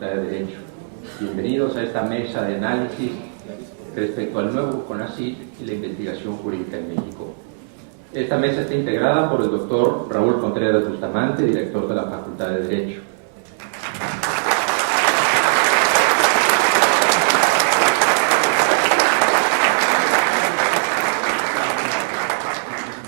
Facultad de Derecho. Bienvenidos a esta mesa de análisis respecto al nuevo CONACYT y la investigación jurídica en México. Esta mesa está integrada por el doctor Raúl Contreras Bustamante, director de la Facultad de Derecho.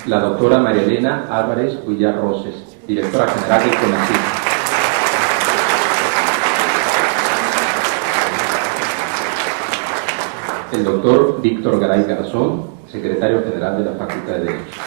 La doctora María Elena Álvarez Huillar Roses, directora general del CONACYT. El doctor Víctor Garay Garzón, secretario general de la Facultad de Derecho.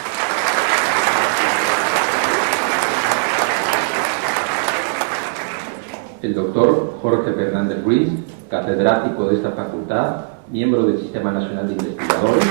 El doctor Jorge Fernández Ruiz, catedrático de esta facultad, miembro del Sistema Nacional de Investigadores.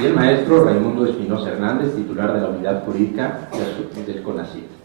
Y el maestro Raimundo Espinosa Hernández, titular de la Unidad Jurídica del CONACYT.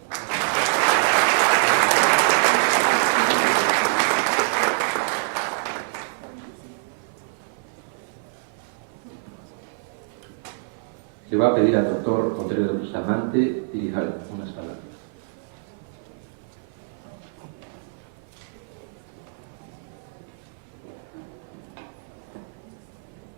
Le va a pedir al doctor Contreras Bustamante dirija unas palabras.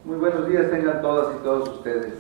Muy buenos días tengan todas y todos ustedes.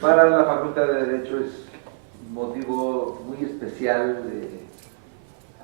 Para la Facultad de Derecho es un motivo muy especial de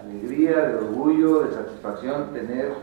alegría, de orgullo, de satisfacción tener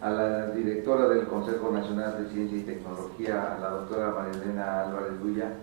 a la directora del Consejo Nacional de Ciencia y Tecnología, a la doctora María Elena Álvarez Huillar,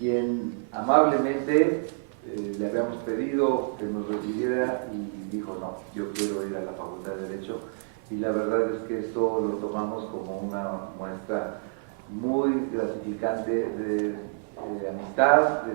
quien amablemente le habíamos pedido que nos recibiera y dijo no, yo quiero ir a la Facultad de Derecho. Y la verdad es que esto lo tomamos como una muestra muy gratificante de amistad, de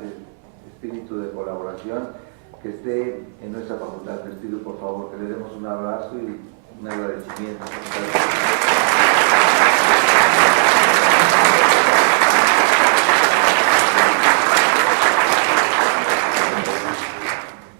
espíritu de colaboración, que esté en nuestra facultad. Les pido por favor que le demos un abrazo y un agradecimiento.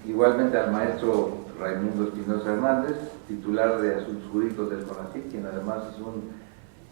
Igualmente al maestro Raimundo Espinosa Hernández, titular de Asuntos Jurídicos del CONACYT, quien además es un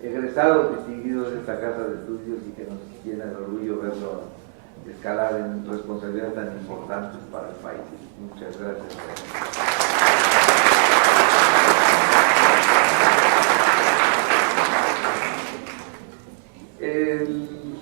egresado distinguido de esta casa de estudios y que nos llena de orgullo verlo escalar en responsabilidades tan importantes para el país. Muchas gracias. El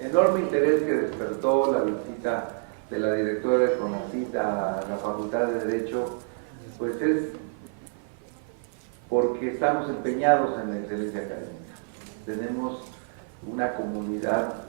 enorme interés que despertó la visita de la directora del CONACYT a la Facultad de Derecho, pues es porque estamos empeñados en la excelencia académica. Tenemos una comunidad,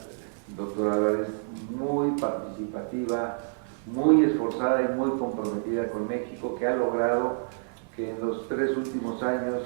doctor Álvarez, muy participativa, muy esforzada y muy comprometida con México, que ha logrado que en los 3 últimos años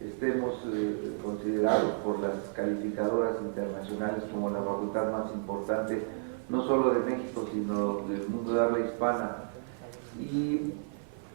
estemos considerados por las calificadoras internacionales como la facultad más importante, no solo de México, sino del mundo de habla hispana. Y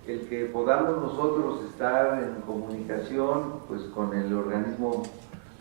el que podamos nosotros estar en comunicación pues, con el organismo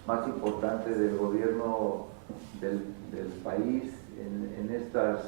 más importante del gobierno del país en estas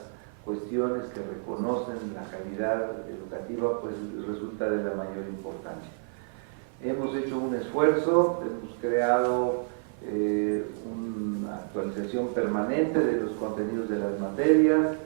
cuestiones que reconocen la calidad educativa, pues resulta de la mayor importancia. Hemos hecho un esfuerzo, hemos creado una actualización permanente de los contenidos de las materias,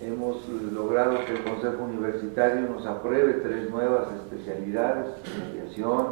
hemos logrado que el Consejo Universitario nos apruebe 3 nuevas especialidades, en mediación,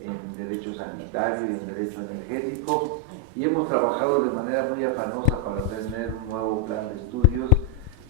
en Derecho Sanitario y en Derecho Energético, y hemos trabajado de manera muy afanosa para tener un nuevo plan de estudios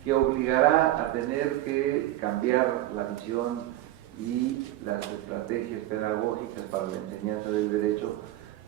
que obligará a tener que cambiar la visión y las estrategias pedagógicas para la enseñanza del derecho,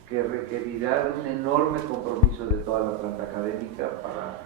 que requerirá un enorme compromiso de toda la planta académica para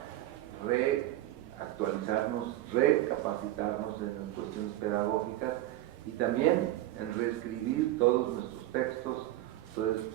reactualizarnos, recapacitarnos en cuestiones pedagógicas y también en reescribir todos nuestros textos,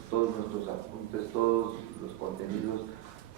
todos nuestros apuntes, todos los contenidos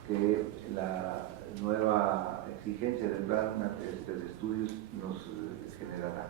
que la nueva exigencia del plan de estudios nos generará.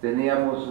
Teníamos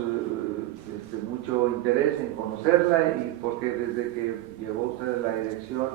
mucho interés en conocerla y porque desde que llegó usted a la dirección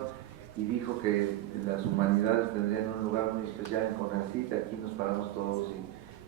y dijo que las humanidades tendrían un lugar muy especial en CONACYT, aquí nos paramos todos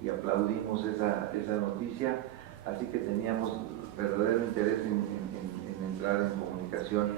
y aplaudimos esa noticia, así que teníamos verdadero interés en entrar en comunicación,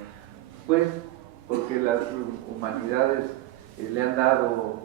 pues porque las humanidades le han dado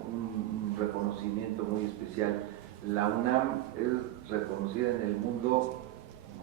reconocimiento muy especial. La UNAM es reconocida en el mundo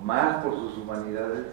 más por sus humanidades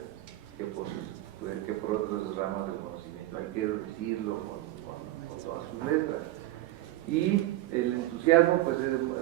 que por otras ramas del conocimiento, hay que decirlo con todas sus letras. Y el entusiasmo pues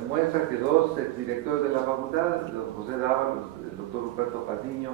muestra que dos exdirectores de la facultad, el doctor José Dávalos, el doctor Ruperto Patiño,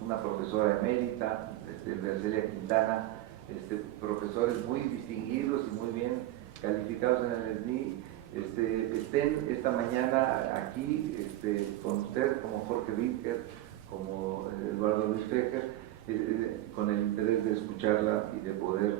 una profesora emérita, Bercelia Quintana, profesores muy distinguidos y muy bien calificados en el SNI, estén esta mañana aquí con usted, como Jorge Winker, como Eduardo Luis Fejer, con el interés de escucharla y de poder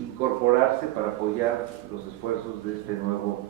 incorporarse para apoyar los esfuerzos de este nuevo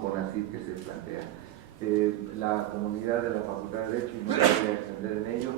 CONACYT que se plantea. La comunidad de la Facultad de Derecho, y no voy a extender en ello,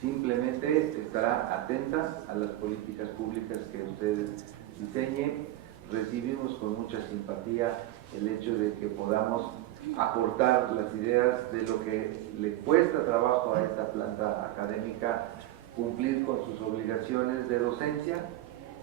simplemente estará atenta a las políticas públicas que ustedes diseñen. Recibimos con mucha simpatía el hecho de que podamos aportar las ideas de lo que le cuesta trabajo a esta planta académica cumplir con sus obligaciones de docencia.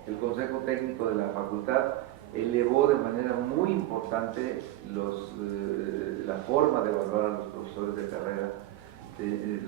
El Consejo Técnico de la Facultad elevó de manera muy importante la forma de evaluar a los profesores de carrera.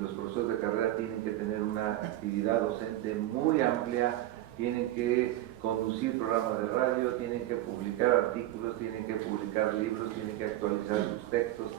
Los profesores de carrera tienen que tener una actividad docente muy amplia, tienen que conducir programas de radio, tienen que publicar artículos, tienen que publicar libros, tienen que actualizar sus textos,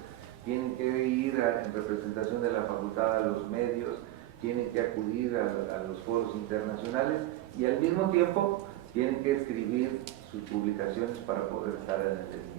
tienen que ir en representación de la facultad a los medios, tienen que acudir a los foros internacionales y al mismo tiempo tienen que escribir sus publicaciones para poder estar en el SNI.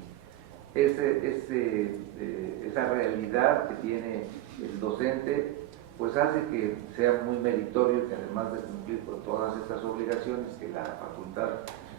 Esa realidad que tiene el docente pues hace que sea muy meritorio que además de cumplir con todas estas obligaciones que la facultad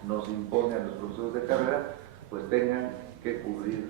nos impone a los profesores de carrera, pues tengan que cubrir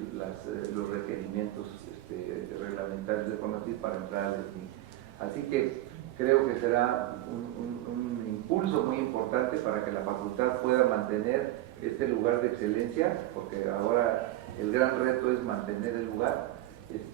los requerimientos reglamentarios de CONACYT para entrar al SNI. Así que creo que será un impulso muy importante para que la facultad pueda mantener este lugar de excelencia, porque ahora el gran reto es mantener el lugar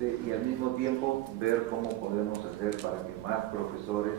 y al mismo tiempo ver cómo podemos hacer para que más profesores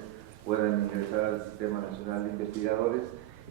puedan ingresar al Sistema Nacional de Investigadores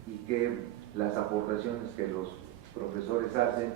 y que las aportaciones que los profesores hacen,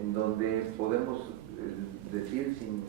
en donde podemos decir sin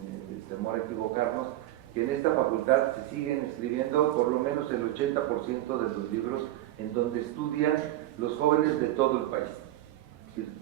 temor a equivocarnos, que en esta facultad se siguen escribiendo por lo menos el 80% de los libros en donde estudian los jóvenes de todo el país.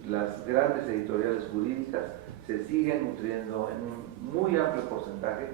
Las grandes editoriales jurídicas se siguen nutriendo en un muy amplio porcentaje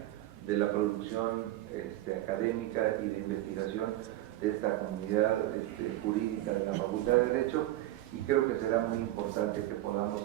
de la producción académica y de investigación de esta comunidad jurídica de la Facultad de Derecho, y creo que será muy importante que podamos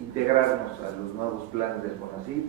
integrarnos a los nuevos planes del CONACYT,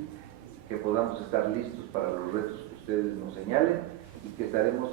que podamos estar listos para los retos que ustedes nos señalen y que estaremos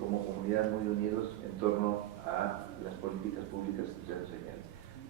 como comunidad muy unidos en torno a las políticas públicas que ustedes señalen.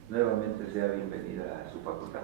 Nuevamente sea bienvenida a su facultad.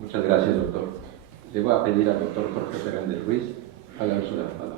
Muchas gracias, doctor. Le voy a pedir al doctor Jorge Fernández Ruiz a dar su palabra.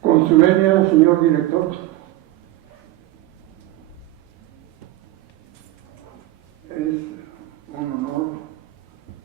Con su venia, señor director, es un honor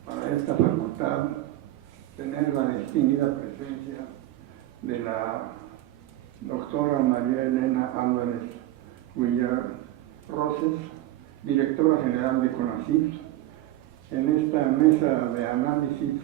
para esta facultad tener la distinguida presencia de la doctora María Elena Álvarez Cuéllar Roses, directora general de CONACYT, en esta mesa de análisis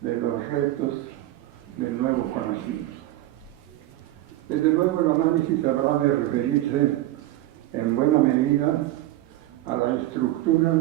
de los retos del nuevo CONACYT. Desde luego el análisis habrá de referirse en buena medida a la estructura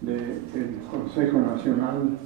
del Consejo Nacional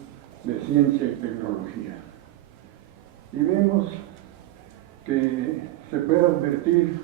de Ciencia y Tecnología. Y vemos que se puede advertir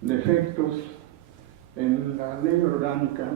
defectos en la ley orgánica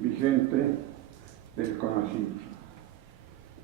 vigente del CONACYT.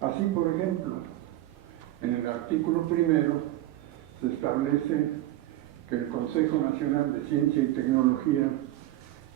Así, por ejemplo, en el artículo primero se establece que el Consejo Nacional de Ciencia y Tecnología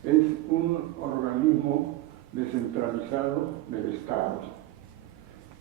es un organismo descentralizado del Estado.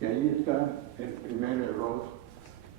Y ahí está el primer error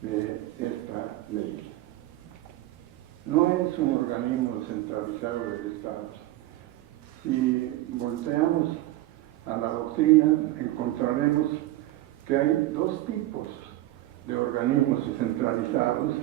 de esta ley. No es un organismo descentralizado del Estado. Si volteamos a la doctrina, encontraremos que hay dos tipos de organismos descentralizados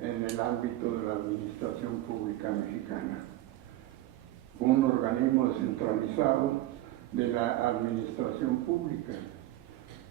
en el ámbito de la administración pública mexicana. Un organismo descentralizado de la administración pública,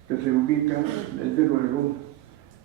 que se ubica, desde luego,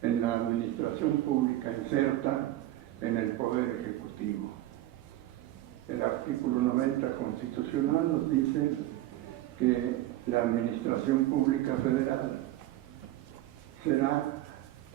en la administración pública inserta en el Poder Ejecutivo. El artículo 90 constitucional nos dice que la administración pública federal será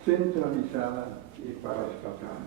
centralizada y paraestatal.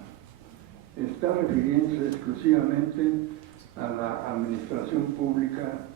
Está refiriéndose exclusivamente a la administración pública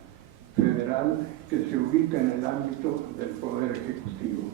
federal que se ubica en el ámbito del Poder Ejecutivo.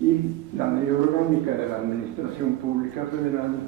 Y la ley orgánica de la Administración Pública Federal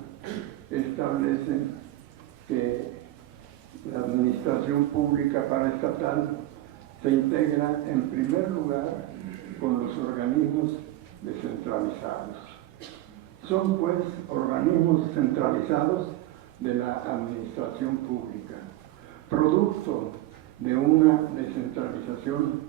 establece que la administración pública paraestatal se integra en primer lugar con los organismos descentralizados. Son pues organismos centralizados de la administración pública, producto de una descentralización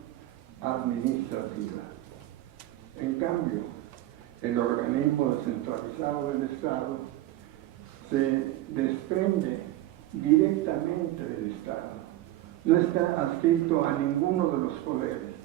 administrativa. En cambio, el organismo descentralizado del Estado se desprende directamente del Estado. No está adscrito a ninguno de los poderes,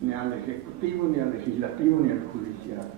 ni al Ejecutivo, ni al Legislativo, ni al Judicial,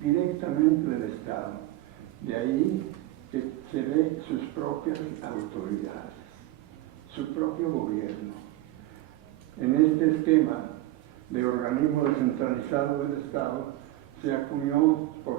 directamente del Estado. De ahí que se dé sus propias autoridades, su propio gobierno. En este esquema de organismo descentralizado del Estado se acuñó por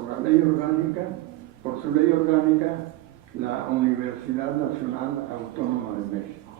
su ley orgánica, la Universidad Nacional Autónoma de México.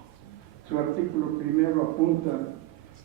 Su artículo primero apunta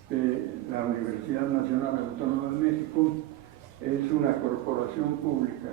que la Universidad Nacional Autónoma de México es una corporación pública,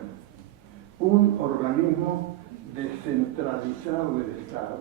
un organismo descentralizado del Estado.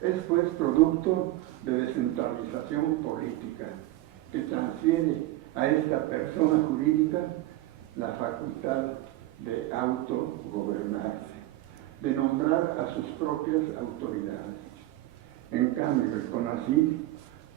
Es pues producto de descentralización política que transfiere a esta persona jurídica la facultad de autogobernarse, de nombrar a sus propias autoridades. En cambio, el CONACYT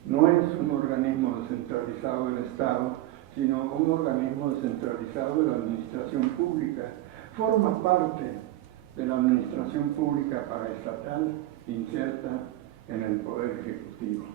no es un organismo descentralizado del Estado, sino un organismo descentralizado de la administración pública. Forma parte de la administración pública paraestatal inserta en el Poder Ejecutivo.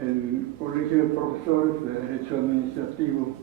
El Colegio de Profesores de Derecho Administrativo,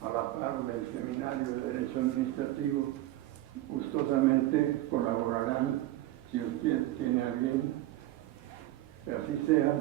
a la par del Seminario de Derecho Administrativo, gustosamente colaborarán, si usted tiene a bien que así sea,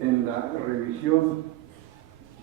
en la revisión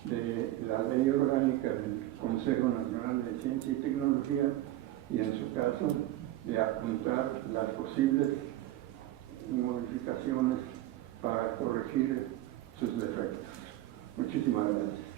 de la ley orgánica del Consejo Nacional de Ciencia y Tecnología y, en su caso, de apuntar las posibles modificaciones para corregir sus defectos. Muchísimas gracias.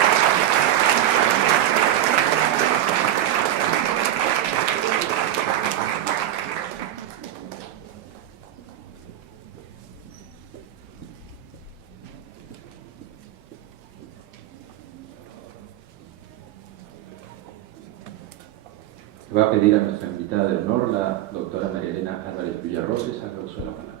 Va a pedir a nuestra invitada de honor, la doctora María Elena Álvarez Villarroses, al uso de la palabra.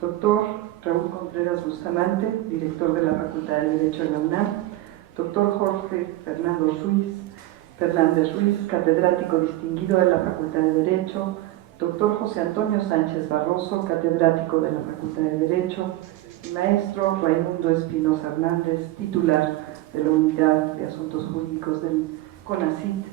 Doctor Raúl Contreras Bustamante, director de la Facultad de Derecho de la UNAM. Doctor Jorge Fernández Ruiz, catedrático distinguido de la Facultad de Derecho. Doctor José Antonio Sánchez Barroso, catedrático de la Facultad de Derecho, y maestro Raimundo Espinosa Hernández, titular de la Unidad de Asuntos Jurídicos del CONACYT.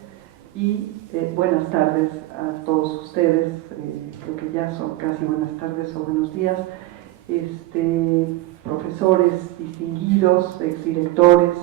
Y buenas tardes a todos ustedes, creo que ya son casi buenas tardes o buenos días, profesores distinguidos, exdirectores,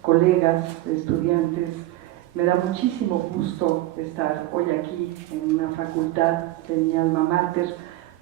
colegas, estudiantes, Me da muchísimo gusto estar hoy aquí en una facultad de mi alma mater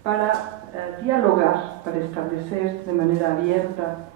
para dialogar, para establecer de manera abierta,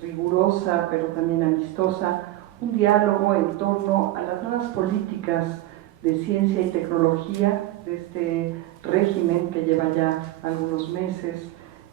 rigurosa, pero también amistosa, un diálogo en torno a las nuevas políticas de ciencia y tecnología de este régimen que lleva ya algunos meses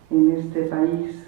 en este país,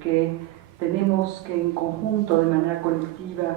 que tenemos que en conjunto, de manera colectiva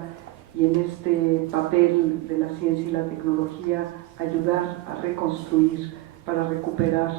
y en este papel de la ciencia y la tecnología, ayudar a reconstruir para recuperar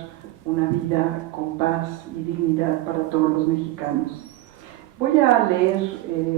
una vida con paz y dignidad para todos los mexicanos. Voy a leer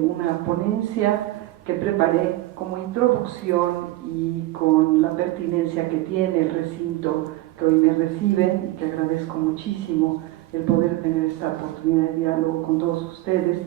una ponencia que preparé como introducción y con la pertinencia que tiene el recinto que hoy me recibe y que agradezco muchísimo el poder tener esta oportunidad de diálogo con todos ustedes,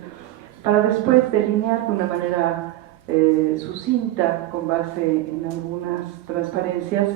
para después delinear de una manera sucinta, con base en algunas transparencias,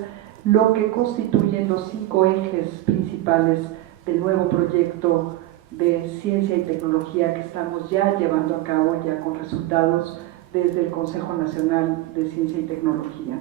lo que constituyen los 5 ejes principales del nuevo proyecto de ciencia y tecnología que estamos ya llevando a cabo, ya con resultados desde el Consejo Nacional de Ciencia y Tecnología.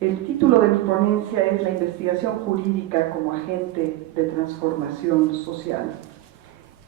El título de mi ponencia es La investigación jurídica como agente de transformación social.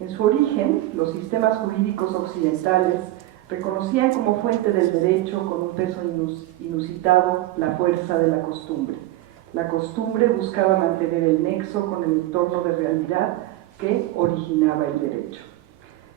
En su origen, los sistemas jurídicos occidentales reconocían como fuente del derecho con un peso inusitado la fuerza de la costumbre. La costumbre buscaba mantener el nexo con el entorno de realidad que originaba el derecho.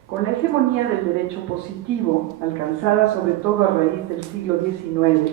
Con la hegemonía del derecho positivo, alcanzada sobre todo a raíz del siglo XIX,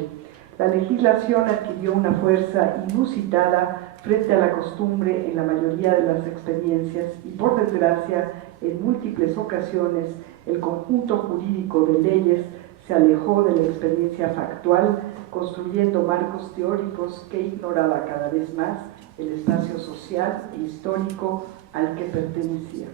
la legislación adquirió una fuerza inusitada frente a la costumbre en la mayoría de las experiencias y, por desgracia, en múltiples ocasiones, el conjunto jurídico de leyes se alejó de la experiencia factual, construyendo marcos teóricos que ignoraba cada vez más el espacio social e histórico al que pertenecía.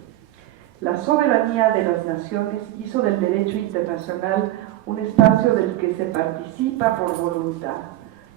La soberanía de las naciones hizo del derecho internacional un espacio del que se participa por voluntad.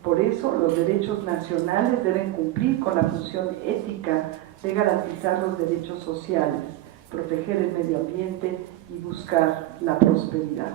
Por eso, los derechos nacionales deben cumplir con la función ética de garantizar los derechos sociales, proteger el medio ambiente y buscar la prosperidad.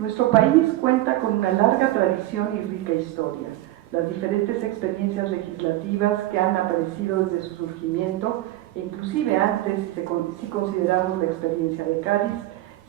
Nuestro país cuenta con una larga tradición y rica historia. Las diferentes experiencias legislativas que han aparecido desde su surgimiento, e inclusive antes, si consideramos la experiencia de Cádiz,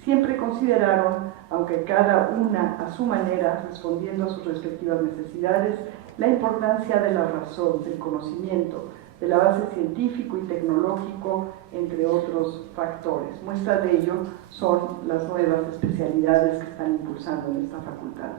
siempre consideraron, aunque cada una a su manera, respondiendo a sus respectivas necesidades, la importancia de la razón, del conocimiento, de la base científico y tecnológico, entre otros factores. Muestra de ello son las nuevas especialidades que están impulsando en esta facultad.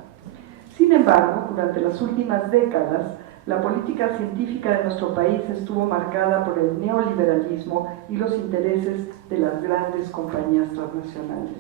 Sin embargo, durante las últimas décadas, la política científica de nuestro país estuvo marcada por el neoliberalismo y los intereses de las grandes compañías transnacionales.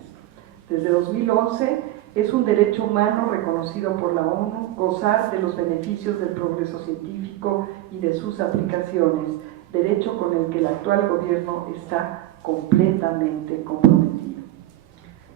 Desde 2011 es un derecho humano reconocido por la ONU gozar de los beneficios del progreso científico y de sus aplicaciones, derecho con el que el actual gobierno está completamente comprometido.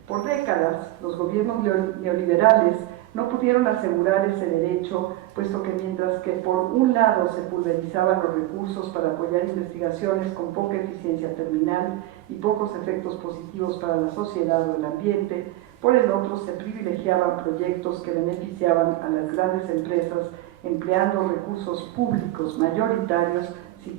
Por décadas, los gobiernos neoliberales no pudieron asegurar ese derecho, puesto que mientras que por un lado se pulverizaban los recursos para apoyar investigaciones con poca eficiencia terminal y pocos efectos positivos para la sociedad o el ambiente, por el otro se privilegiaban proyectos que beneficiaban a las grandes empresas empleando recursos públicos mayoritarios sin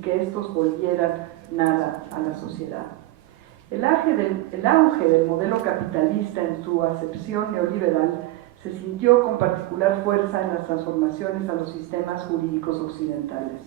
que estos volvieran nada a la sociedad. El auge del modelo capitalista en su acepción neoliberal se sintió con particular fuerza en las transformaciones a los sistemas jurídicos occidentales.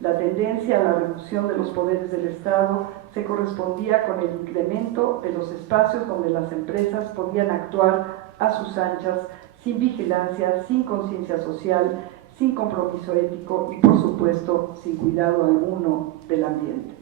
La tendencia a la reducción de los poderes del Estado se correspondía con el incremento de los espacios donde las empresas podían actuar a sus anchas, sin vigilancia, sin conciencia social, sin compromiso ético y, por supuesto, sin cuidado alguno del ambiente.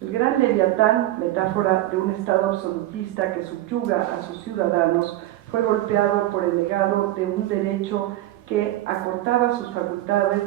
El gran Leviatán, metáfora de un Estado absolutista que subyuga a sus ciudadanos, fue golpeado por el legado de un derecho que acortaba sus facultades,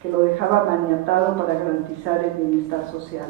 que lo dejaba maniatado para garantizar el bienestar social.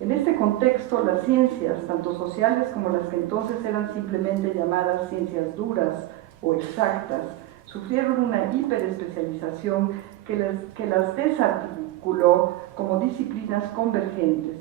En este contexto, las ciencias, tanto sociales como las que entonces eran simplemente llamadas ciencias duras o exactas, sufrieron una hiperespecialización que las desarticuló como disciplinas convergentes,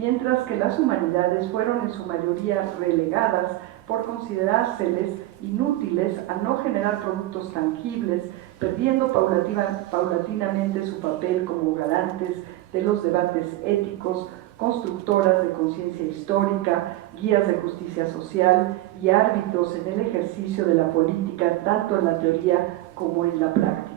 mientras que las humanidades fueron en su mayoría relegadas por considerárseles inútiles al no generar productos tangibles, perdiendo paulatinamente su papel como garantes de los debates éticos, constructoras de conciencia histórica, guías de justicia social y árbitros en el ejercicio de la política, tanto en la teoría como en la práctica.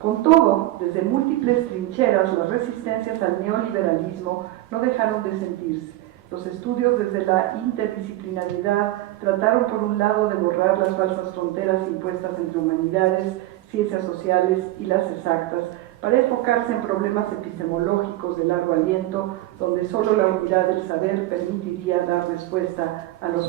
Con todo, desde múltiples trincheras, las resistencias al neoliberalismo no dejaron de sentirse. Los estudios desde la interdisciplinariedad trataron por un lado de borrar las falsas fronteras impuestas entre humanidades, ciencias sociales y las exactas, para enfocarse en problemas epistemológicos de largo aliento, donde solo la unidad del saber permitiría dar respuesta a los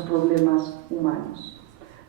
problemas humanos.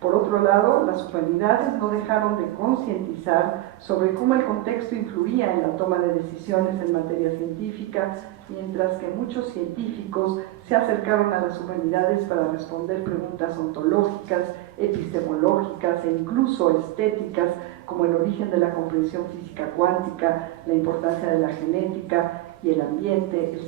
Por otro lado, las humanidades no dejaron de concientizar sobre cómo el contexto influía en la toma de decisiones en materia científica, mientras que muchos científicos se acercaron a las humanidades para responder preguntas ontológicas, epistemológicas e incluso estéticas, como el origen de la comprensión física cuántica, la importancia de la genética y el ambiente, el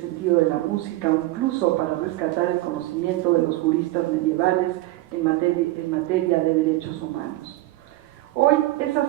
sentido de la música, o incluso para rescatar el conocimiento de los juristas medievales en materia de derechos humanos. Hoy esas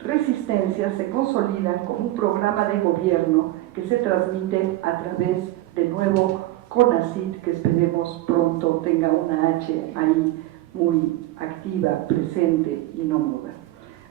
resistencias se consolidan como un programa de gobierno que se transmite a través del nuevo CONACYT, que esperemos pronto tenga una H ahí muy activa, presente y no muda.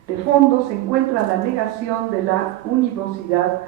De fondo se encuentra la negación de la univocidad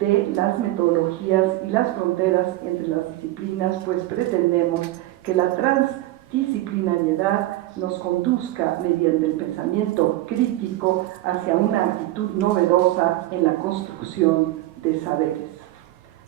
de las metodologías y las fronteras entre las disciplinas, pues pretendemos que la transdisciplinariedad nos conduzca mediante el pensamiento crítico hacia una actitud novedosa en la construcción de saberes.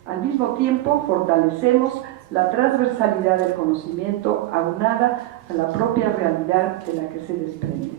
Al mismo tiempo, fortalecemos la transversalidad del conocimiento aunada a la propia realidad de la que se desprende.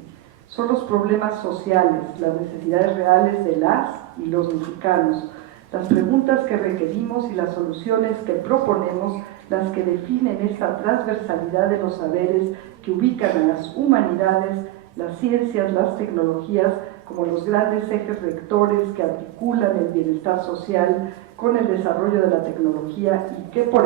Son los problemas sociales, las necesidades reales de las y los mexicanos, las preguntas que requerimos y las soluciones que proponemos, las que definen esta transversalidad de los saberes que ubican a las humanidades, las ciencias, las tecnologías, como los grandes ejes rectores que articulan el bienestar social con el desarrollo de la tecnología y que, por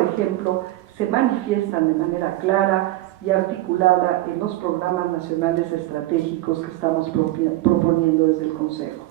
ejemplo, se manifiestan de manera clara y articulada en los programas nacionales estratégicos que estamos proponiendo desde el Consejo.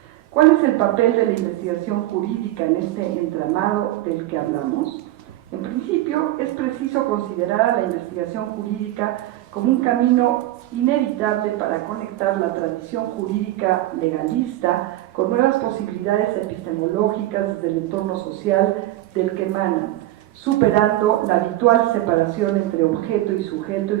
¿Cuál es el papel de la investigación jurídica en este entramado del que hablamos? En principio, es preciso considerar a la investigación jurídica como un camino inevitable para conectar la tradición jurídica legalista con nuevas posibilidades epistemológicas del entorno social del que emanan, superando la habitual separación entre objeto y sujeto y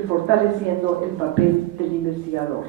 fortaleciendo el papel del investigador.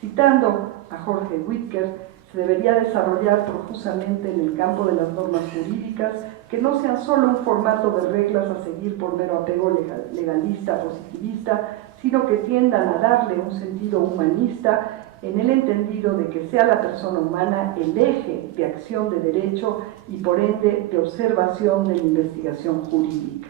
Citando a Jorge Whitker, se debería desarrollar profusamente en el campo de las normas jurídicas que no sean solo un formato de reglas a seguir por mero apego legalista, positivista, sino que tiendan a darle un sentido humanista en el entendido de que sea la persona humana el eje de acción de derecho y por ende de observación de la investigación jurídica.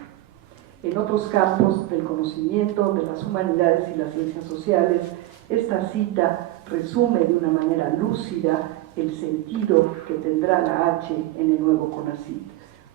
En otros campos del conocimiento, de las humanidades y las ciencias sociales, esta cita resume de una manera lúcida el sentido que tendrá la H en el nuevo CONACYT.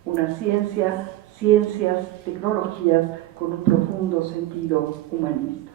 Una ciencia, ciencias, tecnologías con un profundo sentido humanista.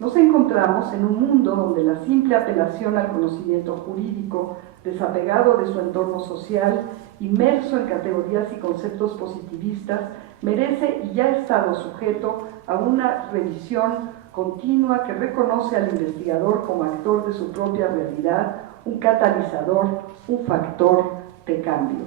Nos encontramos en un mundo donde la simple apelación al conocimiento jurídico, desapegado de su entorno social, inmerso en categorías y conceptos positivistas, merece y ya ha estado sujeto a una revisión continua que reconoce al investigador como actor de su propia realidad, un catalizador, un factor de cambio.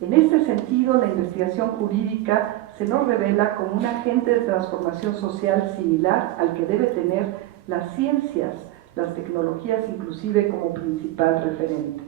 En este sentido, la investigación jurídica se nos revela como un agente de transformación social similar al que debe tener las ciencias, las tecnologías inclusive como principal referente.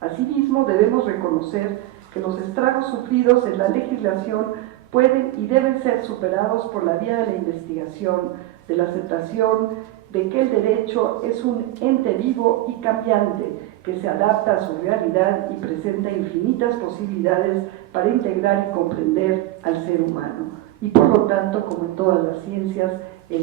Asimismo, debemos reconocer que los estragos sufridos en la legislación pueden y deben ser superados por la vía de la investigación, de la aceptación de que el derecho es un ente vivo y cambiante que se adapta a su realidad y presenta infinitas posibilidades para integrar y comprender al ser humano. Y por lo tanto, como en todas las ciencias, el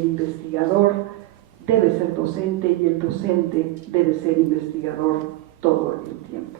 investigador debe ser docente y el docente debe ser investigador todo el tiempo.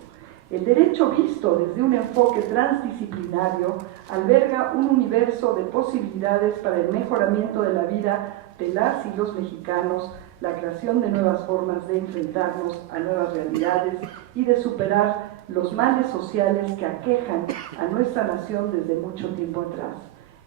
El derecho visto desde un enfoque transdisciplinario alberga un universo de posibilidades para el mejoramiento de la vida de las y los mexicanos, la creación de nuevas formas de enfrentarnos a nuevas realidades y de superar los males sociales que aquejan a nuestra nación desde mucho tiempo atrás.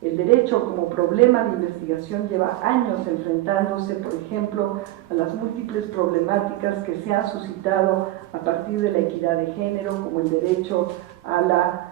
El derecho como problema de investigación lleva años enfrentándose, por ejemplo, a las múltiples problemáticas que se han suscitado a partir de la equidad de género, como el derecho a la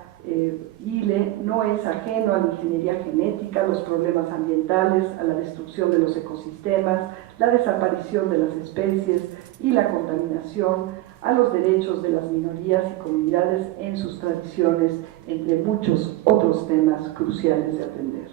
ILE no es ajeno a la ingeniería genética, los problemas ambientales, a la destrucción de los ecosistemas, la desaparición de las especies y la contaminación, a los derechos de las minorías y comunidades en sus tradiciones, entre muchos otros temas cruciales de atender.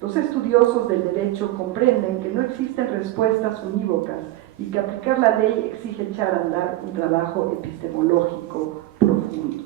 Los estudiosos del derecho comprenden que no existen respuestas unívocas y que aplicar la ley exige echar a andar un trabajo epistemológico profundo.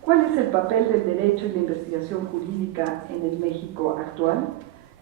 ¿Cuál es el papel del derecho y la investigación jurídica en el México actual?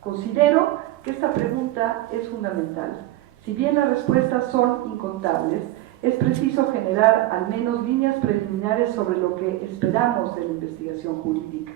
Considero que esta pregunta es fundamental. Si bien las respuestas son incontables, es preciso generar al menos líneas preliminares sobre lo que esperamos de la investigación jurídica.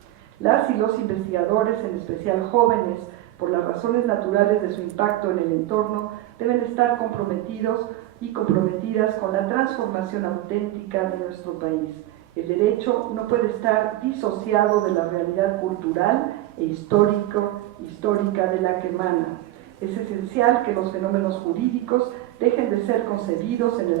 Las y los investigadores, en especial jóvenes, por las razones naturales de su impacto en el entorno, deben estar comprometidos y comprometidas con la transformación auténtica de nuestro país. El derecho no puede estar disociado de la realidad cultural e histórica de la que emana. Es esencial que los fenómenos jurídicos dejen de ser concebidos en el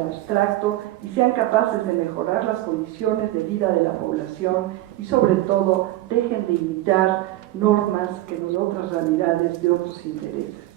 abstracto y sean capaces de mejorar las condiciones de vida de la población y, sobre todo, dejen de imitar normas que nos dan otras realidades de otros intereses.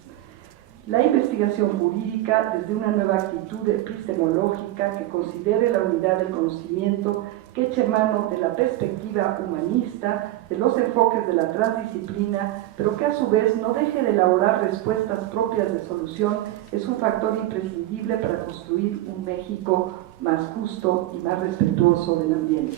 La investigación jurídica, desde una nueva actitud epistemológica que considere la unidad del conocimiento, que eche mano de la perspectiva humanista, de los enfoques de la transdisciplina, pero que a su vez no deje de elaborar respuestas propias de solución, es un factor imprescindible para construir un México más justo y más respetuoso del ambiente.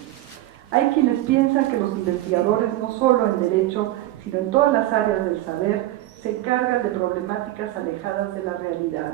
Hay quienes piensan que los investigadores, no solo en derecho, sino en todas las áreas del saber, se encargan de problemáticas alejadas de la realidad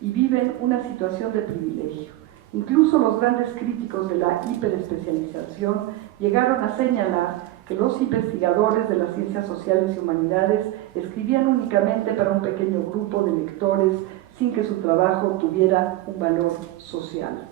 y viven una situación de privilegio. Incluso los grandes críticos de la hiperespecialización llegaron a señalar que los investigadores de las ciencias sociales y humanidades escribían únicamente para un pequeño grupo de lectores sin que su trabajo tuviera un valor social.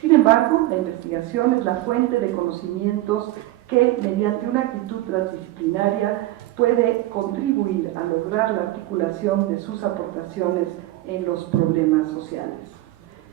Sin embargo, la investigación es la fuente de conocimientos que, mediante una actitud transdisciplinaria, puede contribuir a lograr la articulación de sus aportaciones en los problemas sociales.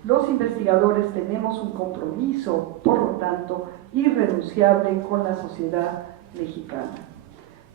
Los investigadores tenemos un compromiso, por lo tanto, irrenunciable con la sociedad mexicana.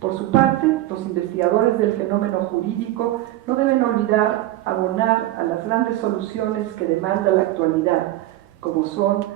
Por su parte, los investigadores del fenómeno jurídico no deben olvidar abonar a las grandes soluciones que demanda la actualidad, como son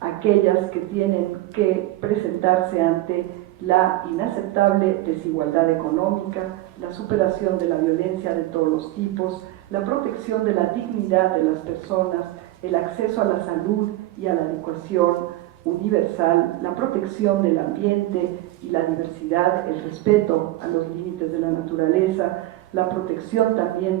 aquellas que tienen que presentarse ante la inaceptable desigualdad económica, la superación de la violencia de todos los tipos, la protección de la dignidad de las personas, el acceso a la salud y a la educación universal, la protección del ambiente y la diversidad, el respeto a los límites de la naturaleza, la protección también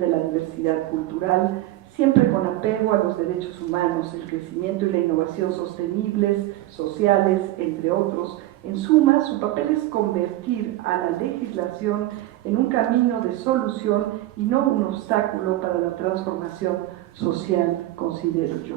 de la diversidad cultural, siempre con apego a los derechos humanos, el crecimiento y la innovación sostenibles, sociales, entre otros. En suma, su papel es convertir a la legislación en un camino de solución y no un obstáculo para la transformación social, considero yo.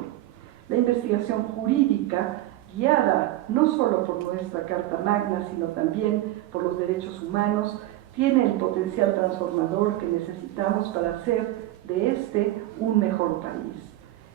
La investigación jurídica, guiada no solo por nuestra Carta Magna, sino también por los derechos humanos, tiene el potencial transformador que necesitamos para hacer de este un mejor país.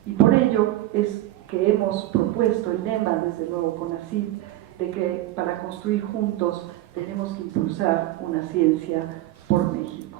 Y por ello es que hemos propuesto el lema desde luego CONACYT de que para construir juntos tenemos que impulsar una ciencia por México.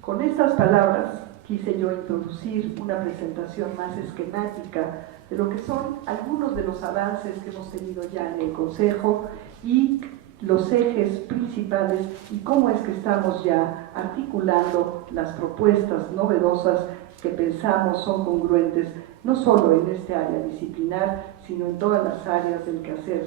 Con estas palabras quise yo introducir una presentación más esquemática de lo que son algunos de los avances que hemos tenido ya en el Consejo y los ejes principales y cómo es que estamos ya articulando las propuestas novedosas que pensamos son congruentes no solo en este área disciplinar, sino en todas las áreas del quehacer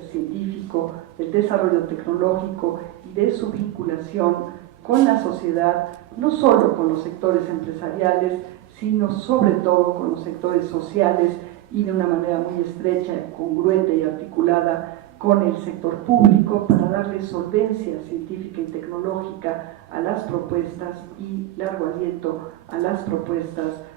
científico, del desarrollo tecnológico y de su vinculación con la sociedad, no solo con los sectores empresariales, sino sobre todo con los sectores sociales y de una manera muy estrecha, congruente y articulada con el sector público para darle solvencia científica y tecnológica a las propuestas y largo aliento a las propuestas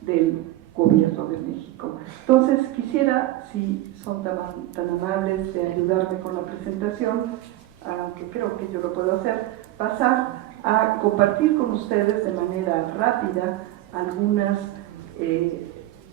del Gobierno de México. Entonces quisiera, si son tan amables de ayudarme con la presentación, aunque creo que yo lo puedo hacer, pasar a compartir con ustedes de manera rápida algunas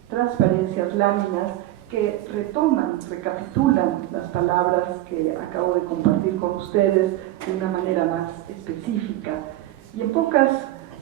transparencias, láminas que retoman, recapitulan las palabras que acabo de compartir con ustedes de una manera más específica. Y en pocas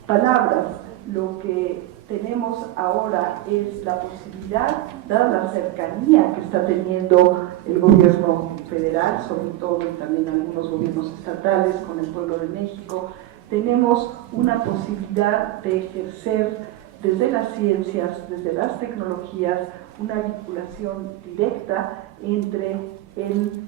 palabras, lo que tenemos ahora es la posibilidad, dada la cercanía que está teniendo el gobierno federal, sobre todo, y también algunos gobiernos estatales con el pueblo de México, tenemos una posibilidad de ejercer desde las ciencias, desde las tecnologías, una vinculación directa entre el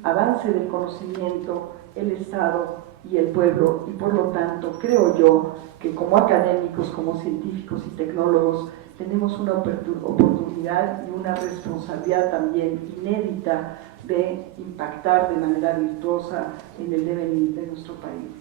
avance del conocimiento, el Estado y el pueblo, y por lo tanto creo yo que como académicos, como científicos y tecnólogos tenemos una oportunidad y una responsabilidad también inédita de impactar de manera virtuosa en el devenir de nuestro país.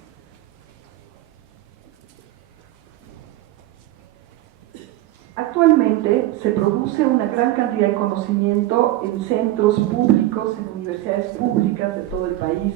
Actualmente se produce una gran cantidad de conocimiento en centros públicos, en universidades públicas de todo el país.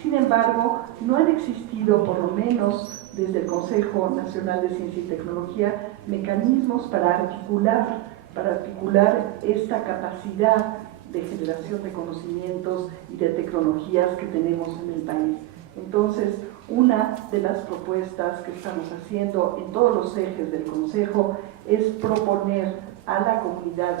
Sin embargo, no han existido, por lo menos desde el Consejo Nacional de Ciencia y Tecnología, mecanismos para articular esta capacidad de generación de conocimientos y de tecnologías que tenemos en el país. Entonces, una de las propuestas que estamos haciendo en todos los ejes del Consejo es proponer a la comunidad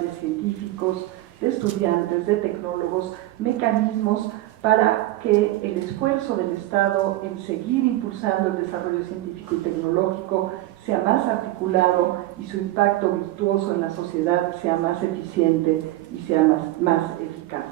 de científicos, de estudiantes, de tecnólogos, mecanismos para que el esfuerzo del Estado en seguir impulsando el desarrollo científico y tecnológico sea más articulado y su impacto virtuoso en la sociedad sea más eficiente y sea más eficaz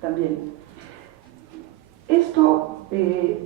también. Esto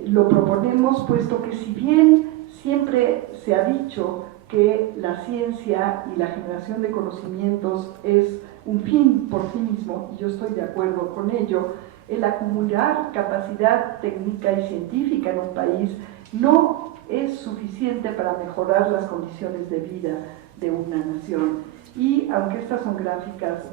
lo proponemos puesto que si bien siempre se ha dicho que la ciencia y la generación de conocimientos es un fin por sí mismo, y yo estoy de acuerdo con ello, el acumular capacidad técnica y científica en un país no es suficiente para mejorar las condiciones de vida de una nación. Y aunque estas son gráficas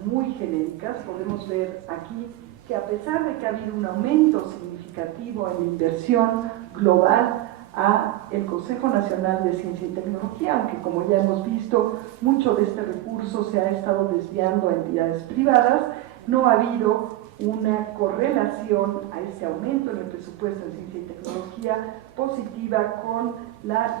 muy genéricas, podemos ver aquí que a pesar de que ha habido un aumento significativo en la inversión global a el Consejo Nacional de Ciencia y Tecnología, aunque como ya hemos visto, mucho de este recurso se ha estado desviando a entidades privadas, no ha habido una correlación a este aumento en el presupuesto de ciencia y tecnología positiva con la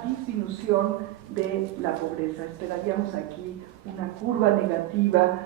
disminución de la pobreza. Esperaríamos aquí una curva negativa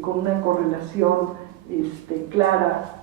con una correlación clara,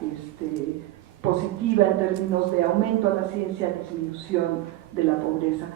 positiva en términos de aumento a la ciencia, disminución de la pobreza.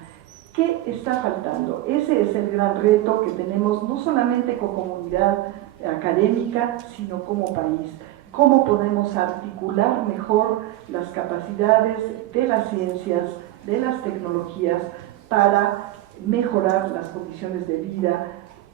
¿Qué está faltando? Ese es el gran reto que tenemos no solamente como comunidad académica, sino como país. ¿Cómo podemos articular mejor las capacidades de las ciencias, de las tecnologías, para mejorar las condiciones de vida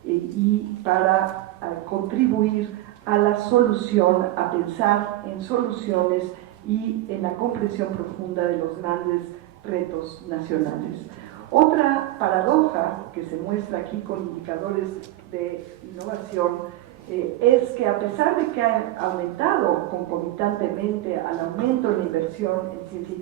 y para contribuir a la solución, a pensar en soluciones y en la comprensión profunda de los grandes retos nacionales? Otra paradoja que se muestra aquí con indicadores de innovación es que a pesar de que ha aumentado concomitantemente al aumento en la inversión en ciencia y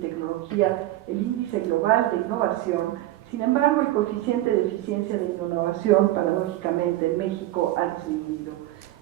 tecnología el índice global de innovación, sin embargo el coeficiente de eficiencia de innovación paradójicamente en México ha disminuido.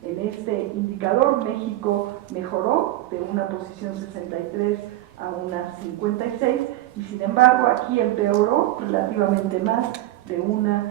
En este indicador México mejoró de una posición 63 a una 56 y sin embargo aquí empeoró relativamente más de una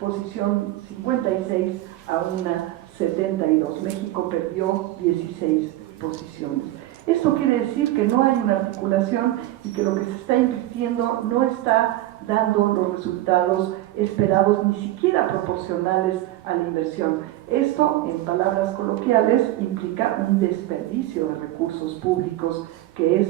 posición 56 a una 72. México perdió 16 posiciones. Esto quiere decir que no hay una articulación y que lo que se está invirtiendo no está dando los resultados esperados, ni siquiera proporcionales a la inversión. Esto, en palabras coloquiales, implica un desperdicio de recursos públicos que es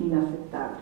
inaceptable.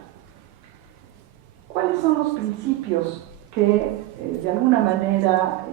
¿Cuáles son los principios que de alguna manera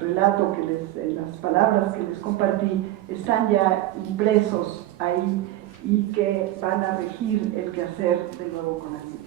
relato las palabras que les compartí están ya impresos ahí y que van a regir el quehacer del nuevo CONACYT.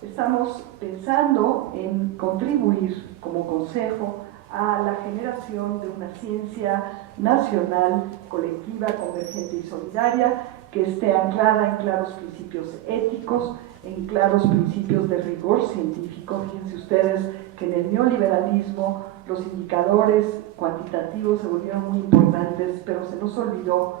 Estamos pensando en contribuir como consejo a la generación de una ciencia nacional, colectiva, convergente y solidaria que esté anclada en claros principios éticos, en claros principios de rigor científico. Fíjense ustedes que en el neoliberalismo los indicadores cuantitativos se volvieron muy importantes, pero se nos olvidó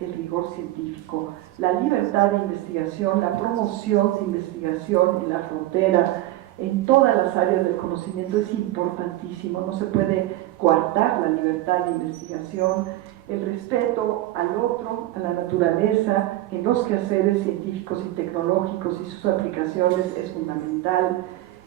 el rigor científico, la libertad de investigación, la promoción de investigación en la frontera, en todas las áreas del conocimiento es importantísimo, no se puede coartar la libertad de investigación, el respeto al otro, a la naturaleza, en los quehaceres científicos y tecnológicos y sus aplicaciones es fundamental,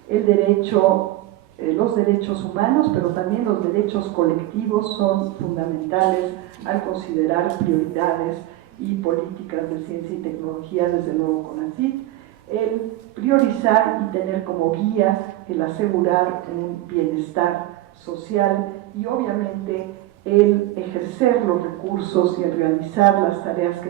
el derecho, los derechos humanos, pero también los derechos colectivos son fundamentales al considerar prioridades y políticas de ciencia y tecnología desde el nuevo CONACYT, el priorizar y tener como guía el asegurar un bienestar social y obviamente el ejercer los recursos y el realizar las tareas que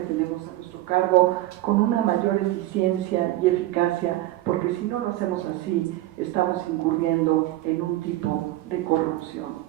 tenemos a nuestro cargo con una mayor eficiencia y eficacia, porque si no lo hacemos así, estamos incurriendo en un tipo de corrupción.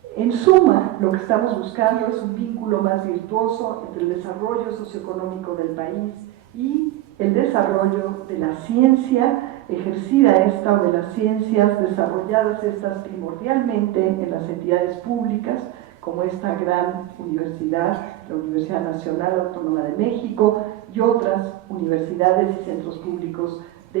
En suma, lo que estamos buscando es un vínculo más virtuoso entre el desarrollo socioeconómico del país y el desarrollo de la ciencia, ejercida esta o de las ciencias desarrolladas estas primordialmente en las entidades públicas, como esta gran universidad, la Universidad Nacional Autónoma de México y otras universidades y centros públicos de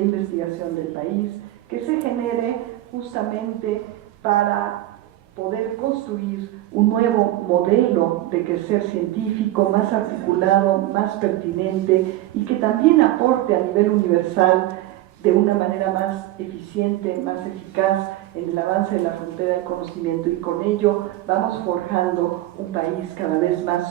investigación del país, que se genere justamente para poder construir un nuevo modelo de quehacer científico más articulado, más pertinente y que también aporte a nivel universal de una manera más eficiente, más eficaz en el avance de la frontera del conocimiento, y con ello vamos forjando un país cada vez más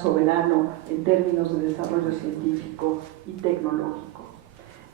soberano en términos de desarrollo científico y tecnológico.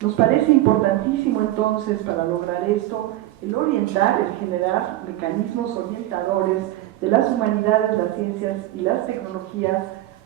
Nos parece importantísimo entonces para lograr esto el orientar, el generar mecanismos orientadores de las humanidades, las ciencias y las tecnologías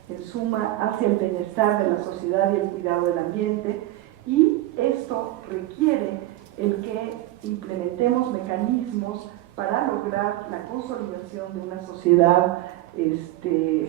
en suma hacia el bienestar de la sociedad y el cuidado del ambiente, y esto requiere el que implementemos mecanismos para lograr la consolidación de una sociedad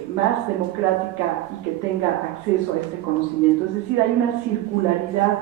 más democrática y que tenga acceso a este conocimiento. Es decir, hay una circularidad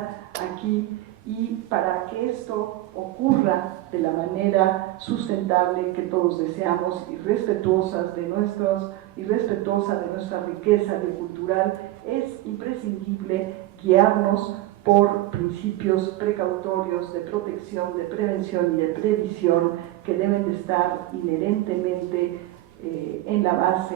aquí, y para que esto ocurra de la manera sustentable que todos deseamos y respetuosa de nuestra riqueza biocultural, es imprescindible guiarnos por principios precautorios de protección, de prevención y de previsión que deben de estar inherentemente en la base,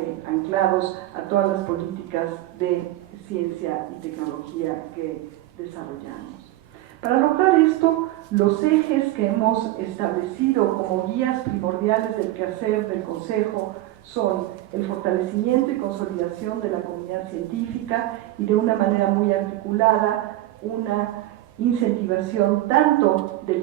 anclados a todas las políticas de ciencia y tecnología que desarrollamos. Para lograr esto, los ejes que hemos establecido como guías primordiales del quehacer del Consejo son el fortalecimiento y consolidación de la comunidad científica y de una manera muy articulada una incentivación tanto del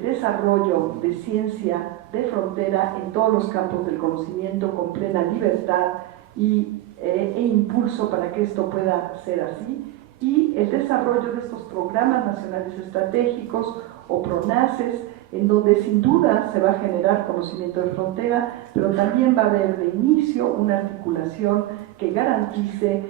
desarrollo de ciencia de frontera en todos los campos del conocimiento con plena libertad e impulso para que esto pueda ser así, y el desarrollo de estos programas nacionales estratégicos o PRONACES, en donde sin duda se va a generar conocimiento de frontera, pero también va a haber de inicio una articulación que garantice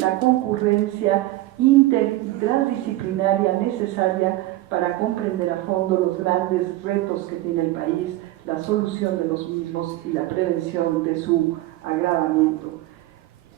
la concurrencia inter y transdisciplinaria necesaria para comprender a fondo los grandes retos que tiene el país, la solución de los mismos y la prevención de su agravamiento.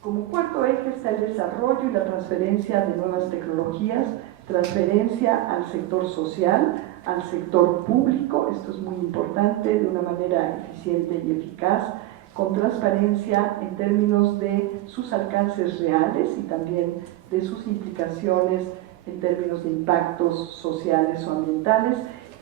Como cuarto eje está el desarrollo y la transferencia de nuevas tecnologías, transferencia al sector social, al sector público, esto es muy importante, de una manera eficiente y eficaz, con transparencia en términos de sus alcances reales y también de sus implicaciones en términos de impactos sociales o ambientales,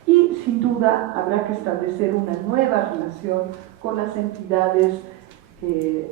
y sin duda habrá que establecer una nueva relación con las entidades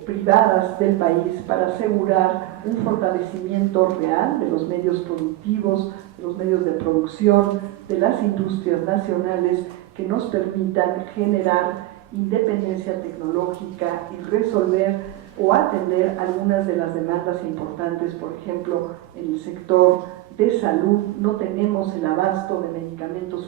privadas del país para asegurar un fortalecimiento real de los medios productivos, de los medios de producción, de las industrias nacionales que nos permitan generar independencia tecnológica y resolver o atender algunas de las demandas importantes. Por ejemplo, en el sector de salud no tenemos el abasto de medicamentos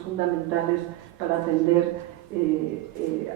fundamentales para atender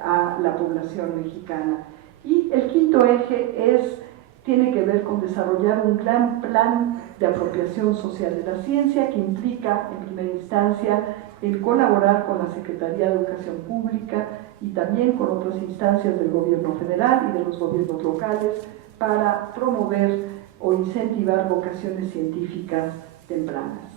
a la población mexicana. Y el quinto eje tiene que ver con desarrollar un gran plan de apropiación social de la ciencia que implica, en primera instancia, el colaborar con la Secretaría de Educación Pública y también con otras instancias del gobierno federal y de los gobiernos locales para promover o incentivar vocaciones científicas tempranas.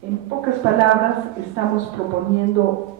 En pocas palabras, estamos proponiendo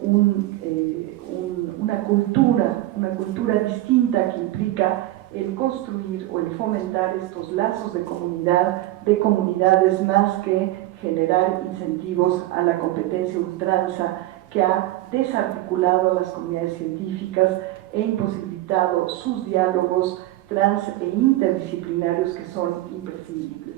una cultura distinta que implica el construir o el fomentar estos lazos de comunidad, de comunidades, más que generar incentivos a la competencia ultranza que ha desarticulado a las comunidades científicas e imposibilitado sus diálogos trans e interdisciplinarios que son imprescindibles.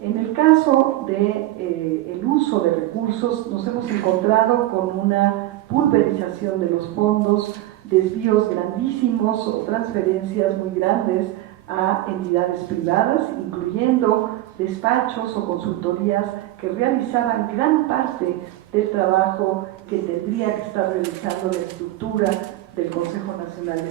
En el caso del uso de recursos, nos hemos encontrado con una pulverización de los fondos, desvíos grandísimos o transferencias muy grandes a entidades privadas, incluyendo despachos o consultorías que realizaban gran parte del trabajo que tendría que estar realizando la estructura del Consejo Nacional de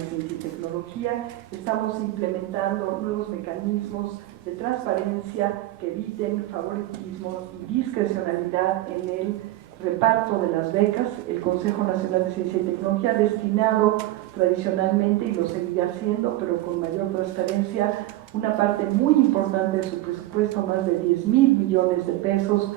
Ciencia y Tecnología. Estamos implementando nuevos mecanismos de transparencia que eviten favoritismo y discrecionalidad en el reparto de las becas. El Consejo Nacional de Ciencia y Tecnología ha destinado tradicionalmente, y lo seguirá haciendo, pero con mayor transparencia, una parte muy importante de su presupuesto, más de 10,000 millones de pesos,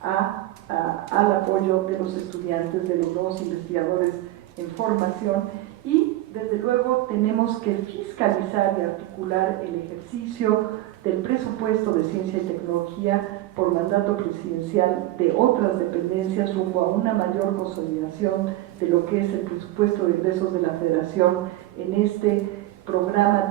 al apoyo de los estudiantes, de los nuevos investigadores en formación. Y desde luego tenemos que fiscalizar y articular el ejercicio del presupuesto de ciencia y tecnología por mandato presidencial de otras dependencias rumbo a una mayor consolidación de lo que es el presupuesto de ingresos de la Federación en este programa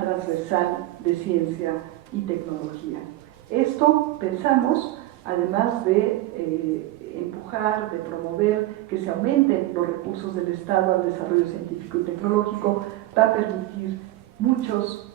transversal de ciencia y tecnología. Esto, pensamos, además de empujar, de promover que se aumenten los recursos del Estado al desarrollo científico y tecnológico, va a permitir muchos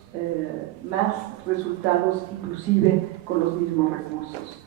más resultados, inclusive con los mismos recursos.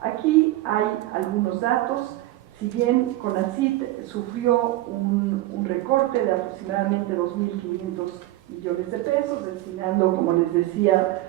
Aquí hay algunos datos. Si bien CONACYT sufrió un recorte de aproximadamente 2.500 millones de pesos, destinando, como les decía,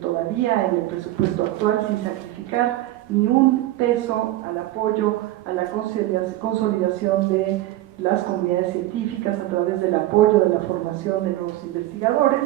todavía en el presupuesto actual, sin sacrificar ni un peso al apoyo a la consolidación de las comunidades científicas a través del apoyo de la formación de nuevos investigadores.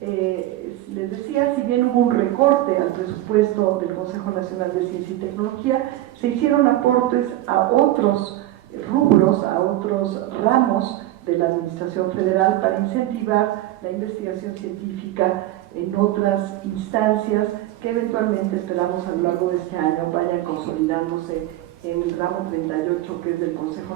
Les decía, si bien hubo un recorte al presupuesto del Consejo Nacional de Ciencia y Tecnología, se hicieron aportes a otros rubros, a otros ramos de la Administración Federal para incentivar la investigación científica en otras instancias que eventualmente esperamos a lo largo de este año vayan consolidándose en el ramo 38, que es del Consejo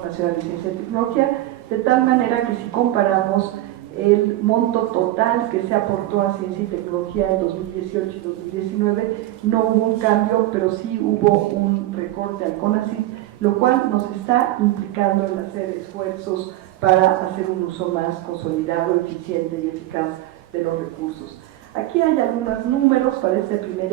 Nacional de Ciencia y Tecnología, de tal manera que si comparamos el monto total que se aportó a ciencia y tecnología en 2018 y 2019, no hubo un cambio, pero sí hubo un recorte al CONACYT, lo cual nos está implicando en hacer esfuerzos para hacer un uso más consolidado, eficiente y eficaz de los recursos. Aquí hay algunos números para este primer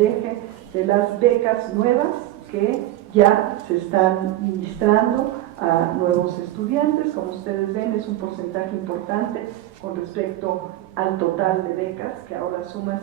eje de las becas nuevas que ya se están ministrando a nuevos estudiantes. Como ustedes ven, es un porcentaje importante con respecto al total de becas, que ahora suma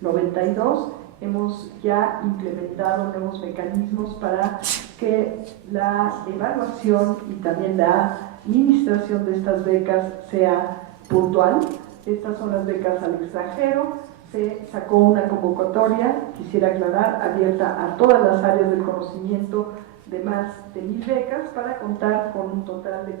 53.292. Hemos ya implementado nuevos mecanismos para que la evaluación y también la administración de estas becas sea puntual. Estas son las becas al extranjero. Se sacó una convocatoria, quisiera aclarar, abierta a todas las áreas del conocimiento de más de 1,000 becas para contar con un total de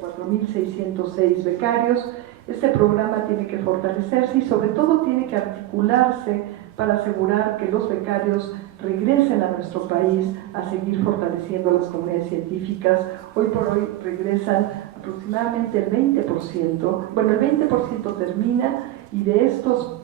4.606 becarios. Este programa tiene que fortalecerse y sobre todo tiene que articularse para asegurar que los becarios regresen a nuestro país a seguir fortaleciendo las comunidades científicas. Hoy por hoy regresan aproximadamente el 20%, bueno, el 20% termina y de estos,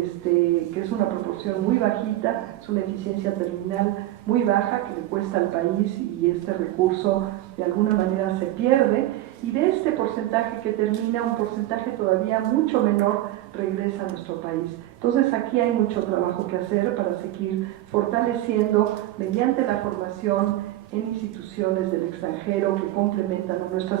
que es una proporción muy bajita, es una eficiencia terminal muy baja que le cuesta al país y este recurso de alguna manera se pierde, y de este porcentaje que termina, un porcentaje todavía mucho menor regresa a nuestro país. Entonces aquí hay mucho trabajo que hacer para seguir fortaleciendo mediante la formación en instituciones del extranjero que complementan nuestras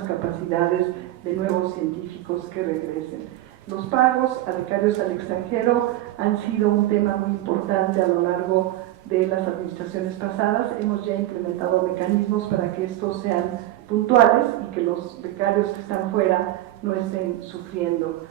capacidades de nuevos científicos que regresen. Los pagos a becarios al extranjero han sido un tema muy importante a lo largo de las administraciones pasadas. Hemos ya implementado mecanismos para que estos sean puntuales y que los becarios que están fuera no estén sufriendo.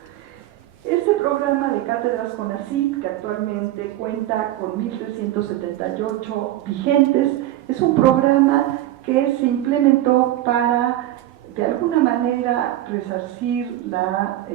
Este programa de cátedras CONACYT, que actualmente cuenta con 1.378 vigentes, es un programa que se implementó para, de alguna manera, resarcir la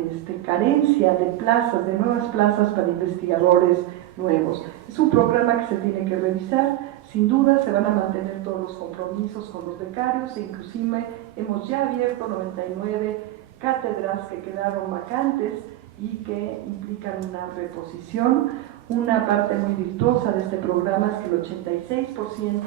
carencia de plazas, de nuevas plazas para investigadores nuevos. Es un programa que se tiene que revisar. Sin duda se van a mantener todos los compromisos con los becarios e inclusive hemos ya abierto 99 cátedras que quedaron vacantes y que implican una reposición. Una parte muy virtuosa de este programa es que el 86%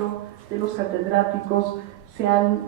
de los catedráticos se han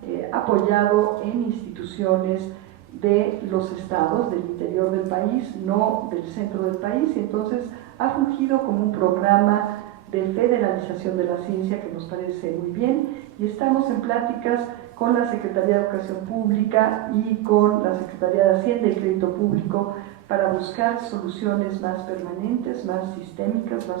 apoyado en instituciones de los estados, del interior del país, no del centro del país, y entonces ha fungido como un programa de federalización de la ciencia que nos parece muy bien, y estamos en pláticas con la Secretaría de Educación Pública y con la Secretaría de Hacienda y Crédito Público para buscar soluciones más permanentes, más sistémicas, más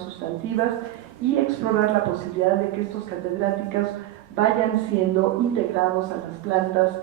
sustantivas y explorar la posibilidad de que estos catedráticos vayan siendo integrados a las plantas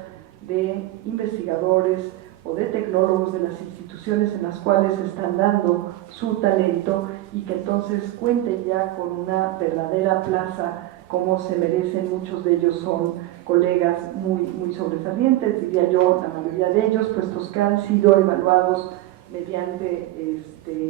de investigadores o de tecnólogos de las instituciones en las cuales están dando su talento y que entonces cuenten ya con una verdadera plaza como se merecen. Muchos de ellos son colegas muy sobresalientes, diría yo, la mayoría de ellos, puestos que han sido evaluados mediante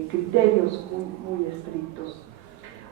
criterios muy estrictos.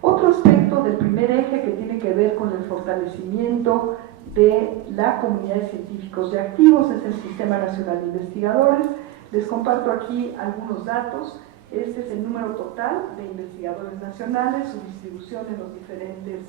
Otro aspecto del primer eje que tiene que ver con el fortalecimiento de la comunidad de científicos y activos es el Sistema Nacional de Investigadores. Les comparto aquí algunos datos. Este es el número total de investigadores nacionales, su distribución en los diferentes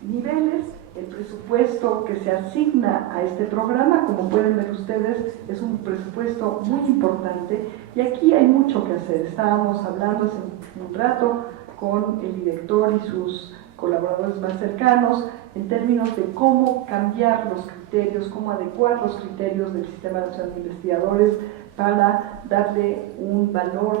niveles, el presupuesto que se asigna a este programa. Como pueden ver ustedes, es un presupuesto muy importante y aquí hay mucho que hacer. Estábamos hablando hace un rato con el director y sus colaboradores más cercanos en términos de cómo cambiar los criterios, cómo adecuar los criterios del Sistema Nacional de Investigadores para darle un valor,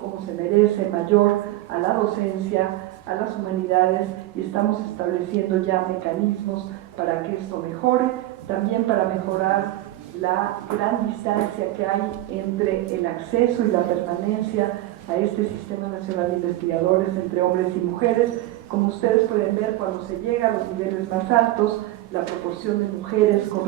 como se merece, mayor a la docencia, a las humanidades, y estamos estableciendo ya mecanismos para que esto mejore, también para mejorar la gran distancia que hay entre el acceso y la permanencia a este Sistema Nacional de Investigadores entre hombres y mujeres. Como ustedes pueden ver, cuando se llega a los niveles más altos, la proporción de mujeres con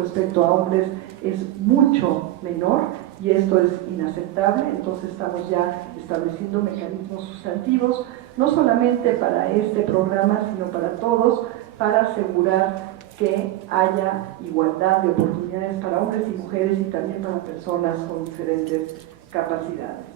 respecto a hombres es mucho menor y esto es inaceptable. Entonces estamos ya estableciendo mecanismos sustantivos, no solamente para este programa, sino para todos, para asegurar que haya igualdad de oportunidades para hombres y mujeres y también para personas con diferentes capacidades.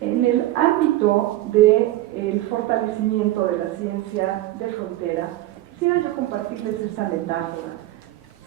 En el ámbito del fortalecimiento de la ciencia de frontera, quisiera yo compartirles esta metáfora.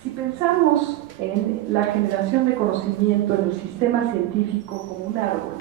Si pensamos en la generación de conocimiento en el sistema científico como un árbol,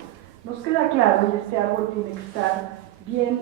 nos queda claro, y este árbol tiene que estar bien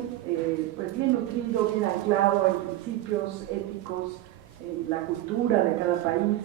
nutrido, bien anclado en principios éticos, en la cultura de cada país.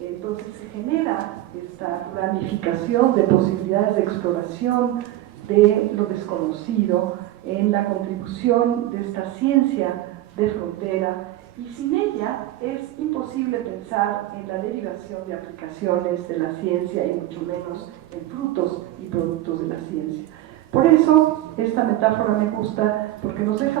Entonces se genera esta ramificación de posibilidades de exploración de lo desconocido en la contribución de esta ciencia de frontera, y sin ella es imposible pensar en la derivación de aplicaciones de la ciencia y mucho menos en frutos y productos de la ciencia. Por eso esta metáfora me gusta, porque nos deja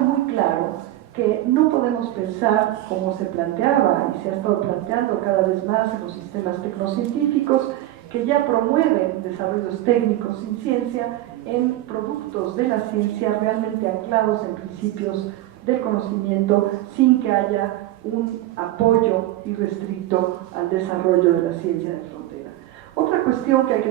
muy claro que no podemos pensar como se planteaba y se ha estado planteando cada vez más en los sistemas tecnocientíficos, que ya promueven desarrollos técnicos sin ciencia, en productos de la ciencia realmente anclados en principios del conocimiento, sin que haya un apoyo irrestricto al desarrollo de la ciencia de frontera. Otra cuestión que hay que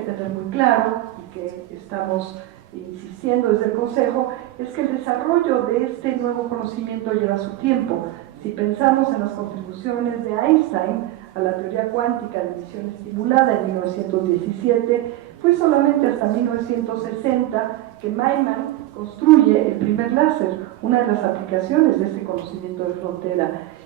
tener muy claro y que estamos insistiendo desde el Consejo es que el desarrollo de este nuevo conocimiento lleva su tiempo. Si pensamos en las contribuciones de Einstein a la teoría cuántica de emisión estimulada en 1917, fue solamente hasta 1960 que Maimon construye el primer láser, una de las aplicaciones de este conocimiento de frontera,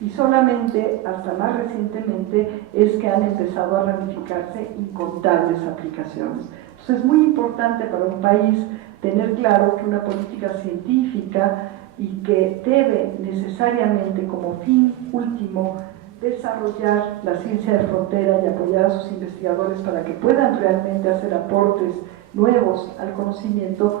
y solamente hasta más recientemente es que han empezado a ramificarse incontables aplicaciones. Entonces es muy importante para un país tener claro que una política científica y que debe necesariamente como fin último desarrollar la ciencia de frontera y apoyar a sus investigadores para que puedan realmente hacer aportes nuevos al conocimiento,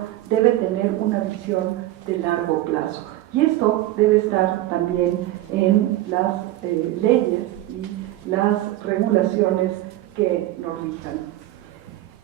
debe tener una visión de largo plazo. Y esto debe estar también en las leyes y las regulaciones que nos rijan.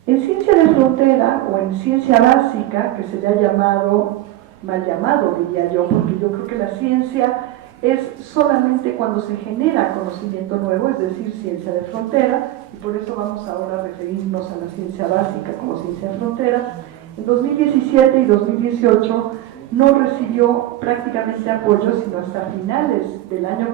En ciencia de frontera o en ciencia básica, que se le ha llamado, mal llamado diría yo, porque yo creo que la ciencia es solamente cuando se genera conocimiento nuevo, es decir, ciencia de frontera, y por eso vamos ahora a referirnos a la ciencia básica como ciencia de frontera. En 2017 y 2018 no recibió prácticamente apoyo, sino hasta finales del año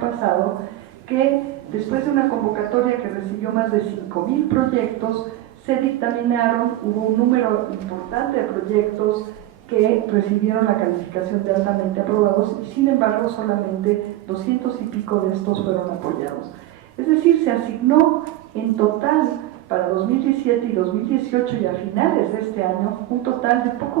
pasado, que después de una convocatoria que recibió más de 5.000 proyectos, se dictaminaron, hubo un número importante de proyectos que recibieron la calificación de altamente aprobados y sin embargo solamente 200 y pico de estos fueron apoyados. Es decir, se asignó en total para 2017 y 2018 y a finales de este año un total de poco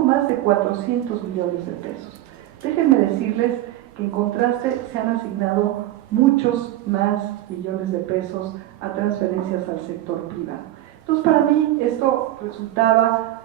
más de 400 millones de pesos. Déjenme decirles que en contraste se han asignado muchos más millones de pesos a transferencias al sector privado. Entonces para mí esto resultaba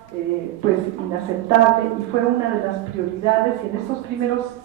pues inaceptable y fue una de las prioridades, y en estos primeros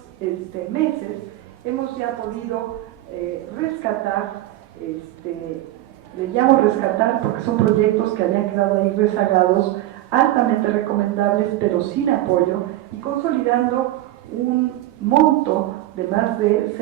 meses hemos ya podido rescatar, le llamo rescatar porque son proyectos que habían quedado ahí rezagados, altamente recomendables pero sin apoyo, y consolidando un monto de más de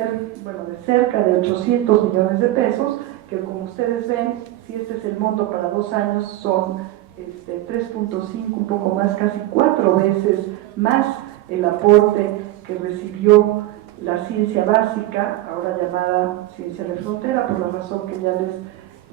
cerca de 800 millones de pesos, que como ustedes ven, si este es el monto para 2 años, son 3.5, un poco más, casi 4 veces más el aporte que recibió la ciencia básica, ahora llamada ciencia de frontera, por la razón que ya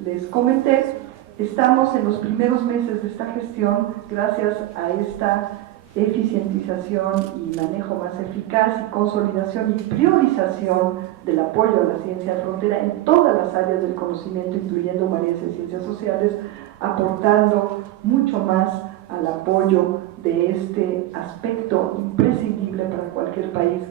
les comenté. Estamos en los primeros meses de esta gestión, gracias a esta eficientización y manejo más eficaz y consolidación y priorización del apoyo a la ciencia de frontera en todas las áreas del conocimiento, incluyendo humanidades y ciencias sociales, aportando mucho más al apoyo de este aspecto imprescindible para cualquier país,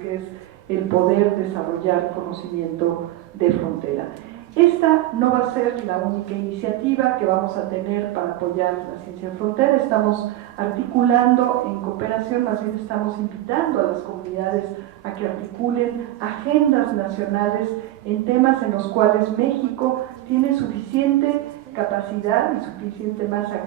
que es el poder desarrollar conocimiento de frontera. Esta no va a ser la única iniciativa que vamos a tener para apoyar la ciencia de frontera. Estamos articulando en cooperación, más bien estamos invitando a las comunidades a que articulen agendas nacionales en temas en los cuales México tiene suficiente capacidad y suficiente masa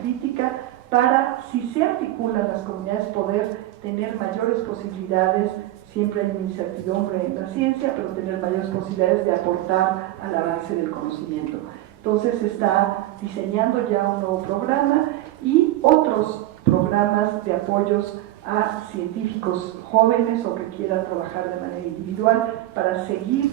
crítica para, si se articulan las comunidades, poder tener mayores posibilidades. Siempre hay una incertidumbre en la ciencia, pero tener mayores posibilidades de aportar al avance del conocimiento. Entonces se está diseñando ya un nuevo programa y otros programas de apoyos a científicos jóvenes o que quieran trabajar de manera individual para seguir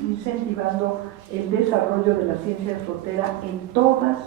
incentivando el desarrollo de la ciencia de frontera en todas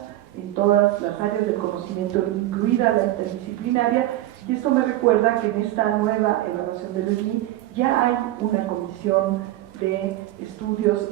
las áreas del conocimiento, incluida la interdisciplinaria. Y esto me recuerda que en esta nueva evaluación del SNI ya hay una comisión de estudios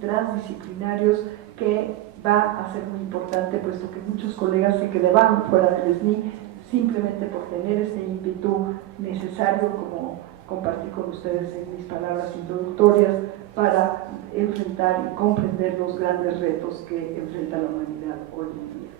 transdisciplinarios que va a ser muy importante, puesto que muchos colegas se quedaban fuera del SNI simplemente por tener este ímpetu necesario, como compartí con ustedes en mis palabras introductorias, para enfrentar y comprender los grandes retos que enfrenta la humanidad hoy en día.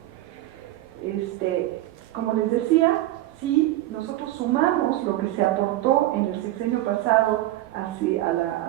Como les decía, si nosotros sumamos lo que se aportó en el sexenio pasado a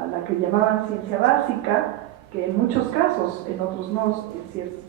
la que llamaban ciencia básica, que en muchos casos, en otros no, es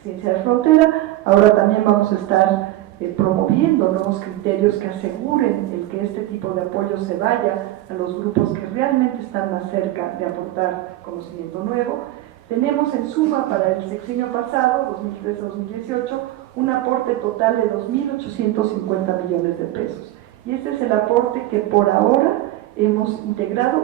ciencia de frontera, ahora también vamos a estar promoviendo nuevos criterios que aseguren el que este tipo de apoyo se vaya a los grupos que realmente están más cerca de aportar conocimiento nuevo. Tenemos en suma para el sexenio pasado, 2013-2018, un aporte total de 2.850 millones de pesos. Y este es el aporte que por ahora hemos integrado,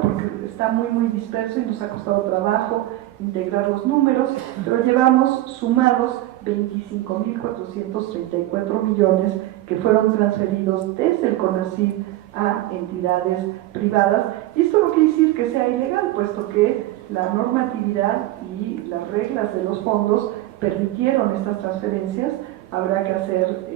porque está muy disperso y nos ha costado trabajo integrar los números, pero llevamos sumados 25.434 millones que fueron transferidos desde el CONACYT a entidades privadas. Y esto no quiere decir que sea ilegal, puesto que la normatividad y las reglas de los fondos permitieron estas transferencias. Habrá que hacer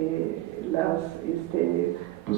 las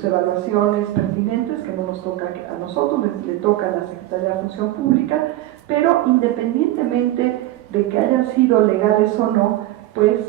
evaluaciones pertinentes, que no nos toca a nosotros, le toca a la Secretaría de Función Pública, pero independientemente de que hayan sido legales o no, pues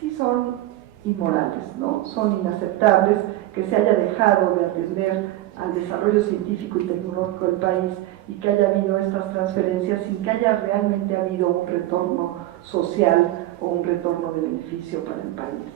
sí son inmorales, ¿no? Son inaceptables que se haya dejado de atender al desarrollo científico y tecnológico del país y que haya habido estas transferencias sin que haya realmente habido un retorno social o un retorno de beneficio para el país.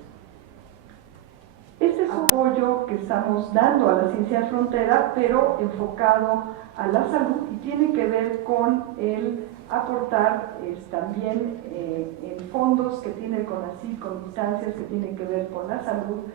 Este es un apoyo que estamos dando a la ciencia de frontera, pero enfocado a la salud, y tiene que ver con el aportar también en fondos que tiene el CONACYT, con instancias que tienen que ver con la salud,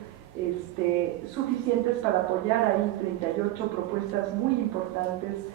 suficientes para apoyar ahí 38 propuestas muy importantes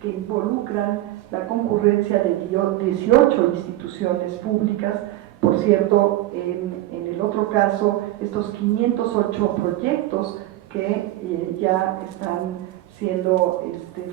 que involucran la concurrencia de 18 instituciones públicas. Por cierto, en el otro caso, estos 508 proyectos que ya están siendo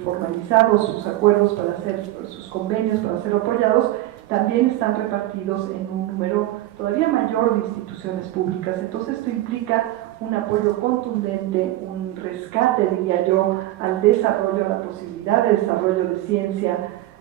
formalizados, sus acuerdos para hacer, sus convenios para ser apoyados, también están repartidos en un número todavía mayor de instituciones públicas. Entonces esto implica un apoyo contundente, un rescate, diría yo, al desarrollo, a la posibilidad de desarrollo de ciencia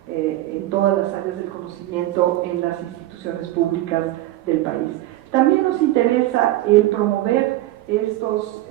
en todas las áreas del conocimiento en las instituciones públicas del país. También nos interesa el promover estos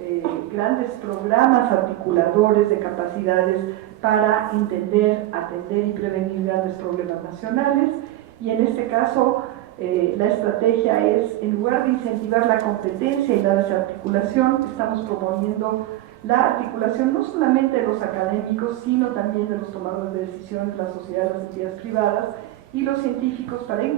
grandes programas articuladores de capacidades para entender, atender y prevenir grandes problemas nacionales, y en este caso la estrategia es, en lugar de incentivar la competencia y la desarticulación, estamos proponiendo la articulación no solamente de los académicos, sino también de los tomadores de decisiones, la sociedad, las entidades privadas y los científicos, para en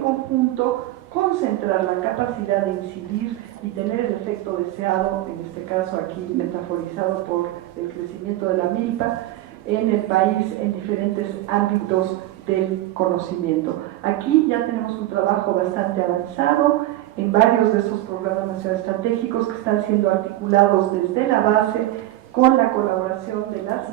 conjunto concentrar la capacidad de incidir y tener el efecto deseado, en este caso aquí metaforizado por el crecimiento de la milpa, en el país en diferentes ámbitos del conocimiento. Aquí ya tenemos un trabajo bastante avanzado en varios de esos programas nacionales estratégicos que están siendo articulados desde la base con la colaboración de las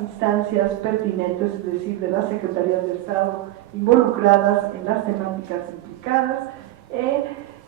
instancias pertinentes, es decir, de las secretarías de Estado involucradas en las temáticas implicadas,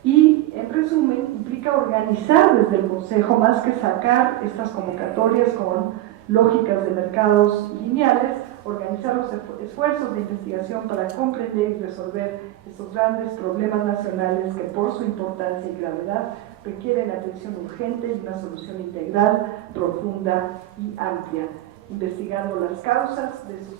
y en resumen implica organizar desde el Consejo, más que sacar estas convocatorias con lógicas de mercados lineales, organizar los esfuerzos de investigación para comprender y resolver estos grandes problemas nacionales que por su importancia y gravedad requieren atención urgente y una solución integral, profunda y amplia, investigando las causas de esos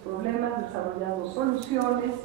problemas, desarrollando soluciones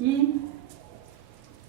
y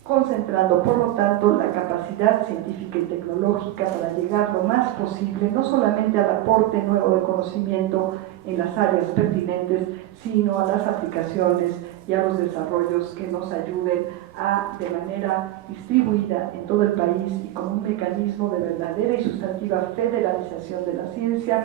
concentrando, por lo tanto, la capacidad científica y tecnológica para llegar lo más posible, no solamente al aporte nuevo de conocimiento en las áreas pertinentes, sino a las aplicaciones y a los desarrollos que nos ayuden a, de manera distribuida en todo el país y con un mecanismo de verdadera y sustantiva federalización de la ciencia,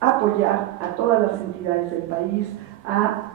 apoyar a todas las entidades del país a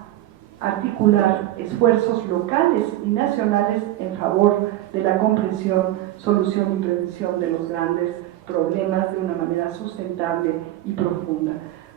articular esfuerzos locales y nacionales en favor de la comprensión, solución y prevención de los grandes problemas de una manera sustentable y profunda.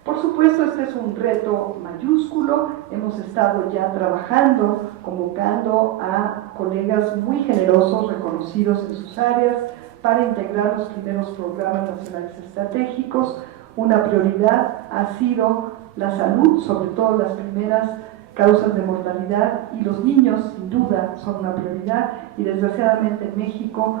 Por supuesto, este es un reto mayúsculo. Hemos estado ya trabajando, convocando a colegas muy generosos, reconocidos en sus áreas, para integrar los primeros programas nacionales estratégicos. Una prioridad ha sido la salud, sobre todo las primeras causas de mortalidad, y los niños sin duda son una prioridad, y desgraciadamente en México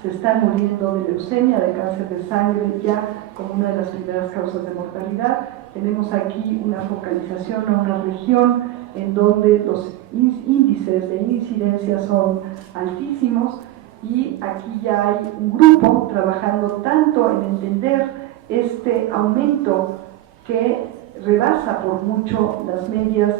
se están muriendo de leucemia, de cáncer de sangre, ya como una de las primeras causas de mortalidad. Tenemos aquí una focalización a una región en donde los índices de incidencia son altísimos, y aquí ya hay un grupo trabajando tanto en entender este aumento que rebasa por mucho las medias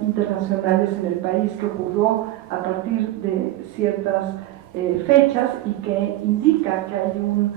internacionales en el país, que ocurrió a partir de ciertas fechas y que indica que hay un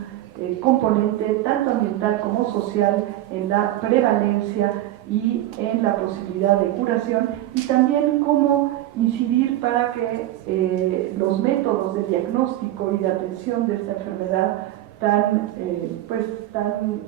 componente tanto ambiental como social en la prevalencia y en la posibilidad de curación, y también cómo incidir para que los métodos de diagnóstico y de atención de esta enfermedad tan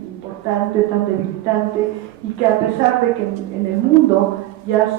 importante, tan debilitante, y que a pesar de que en el mundo ya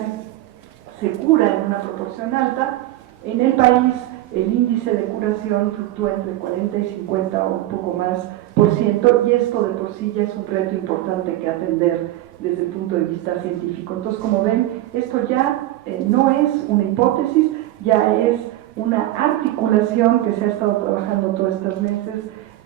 se cura en una proporción alta, en el país el índice de curación fluctúa entre 40 y 50 o un poco más por ciento, y esto de por sí ya es un reto importante que atender desde el punto de vista científico. Entonces, como ven, esto ya no es una hipótesis, ya es una articulación que se ha estado trabajando todos estos meses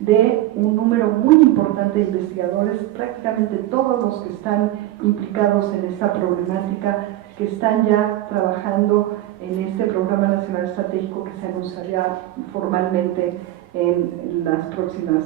de un número muy importante de investigadores, prácticamente todos los que están implicados en esta problemática, que están ya trabajando en este Programa Nacional Estratégico que se anunciará formalmente en las próximas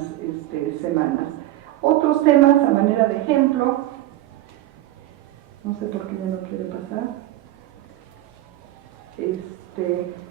semanas. Otros temas, a manera de ejemplo, no sé por qué ya no quiere pasar.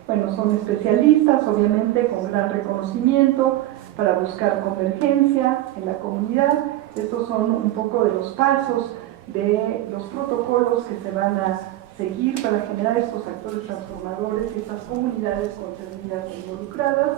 Bueno, son especialistas, obviamente, con gran reconocimiento para buscar convergencia en la comunidad. Estos son un poco de los pasos, de los protocolos que se van a seguir para generar estos actores transformadores y estas comunidades concernidas e involucradas,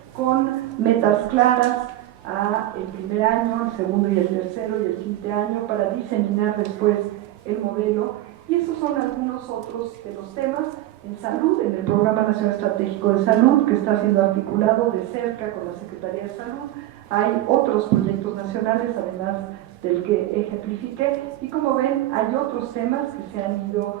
con metas claras a el primer año, el segundo y el tercero y el quinto año, para diseminar después el modelo. Y esos son algunos otros de los temas. En salud, en el Programa Nacional Estratégico de Salud, que está siendo articulado de cerca con la Secretaría de Salud, hay otros proyectos nacionales, además del que ejemplifiqué, y como ven, hay otros temas que se han ido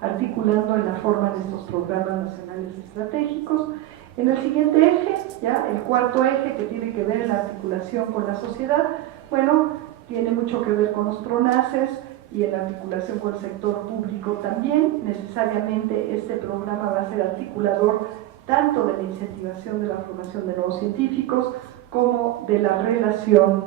articulando en la forma de estos programas nacionales estratégicos. En el siguiente eje, ya el cuarto eje, que tiene que ver en la articulación con la sociedad, bueno, tiene mucho que ver con los PRONACES y en la articulación con el sector público también. Necesariamente este programa va a ser articulador tanto de la incentivación de la formación de nuevos científicos como de la relación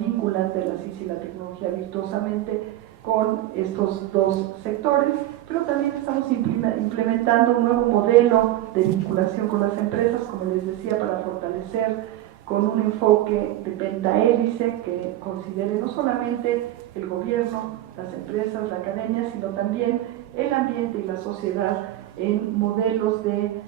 vinculante de la ciencia y la tecnología virtuosamente con estos dos sectores, pero también estamos implementando un nuevo modelo de vinculación con las empresas, como les decía, para fortalecer con un enfoque de pentahélice que considere no solamente el gobierno, las empresas, la academia, sino también el ambiente y la sociedad en modelos de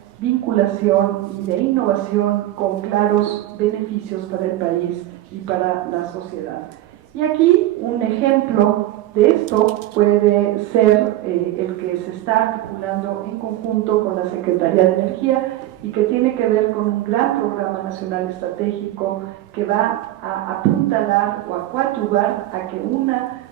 vinculación y de innovación con claros beneficios para el país y para la sociedad. Y aquí un ejemplo de esto puede ser el que se está articulando en conjunto con la Secretaría de Energía y que tiene que ver con un gran programa nacional estratégico que va a apuntalar o a coadyuvar a que una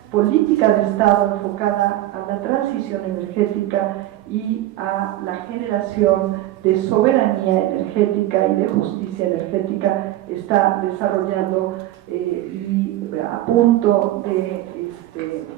política de Estado enfocada a la transición energética y a la generación de soberanía energética y de justicia energética está desarrollando y a punto de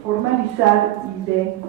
formalizar y de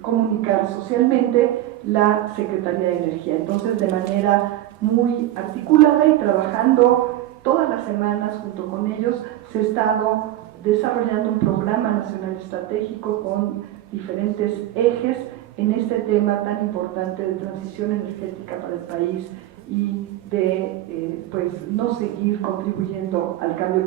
comunicar socialmente la Secretaría de Energía. Entonces, de manera muy articulada y trabajando todas las semanas junto con ellos, se ha estado desarrollando un programa nacional estratégico con diferentes ejes en este tema tan importante de transición energética para el país y de no seguir contribuyendo al cambio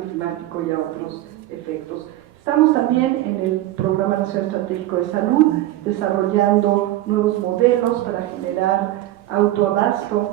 climático y a otros efectos. Estamos también en el Programa Nacional Estratégico de Salud desarrollando nuevos modelos para generar autoabasto,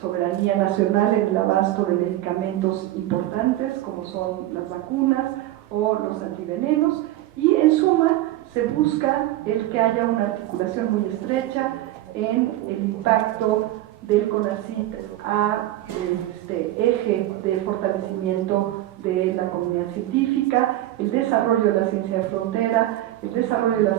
soberanía nacional en el abasto de medicamentos importantes como son las vacunas o los antivenenos, y en suma se busca el que haya una articulación muy estrecha en el impacto del CONACYT a este eje de fortalecimiento de la comunidad científica, el desarrollo de la ciencia de frontera, el desarrollo de la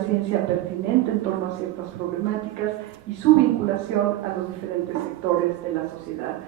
ciencia pertinente en torno a ciertas problemáticas y su vinculación a los diferentes sectores de la sociedad.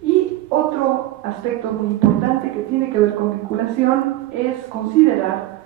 Y otro aspecto muy importante que tiene que ver con vinculación es considerar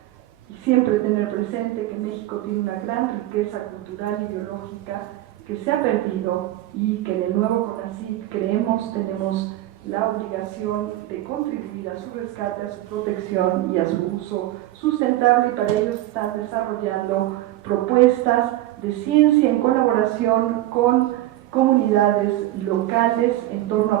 y siempre tener presente que México tiene una gran riqueza cultural y biológica que se ha perdido y que en el nuevo CONACYT creemos tenemos la obligación de contribuir a su rescate, a su protección y a su uso sustentable, y para ello están desarrollando propuestas de ciencia en colaboración con comunidades locales en torno a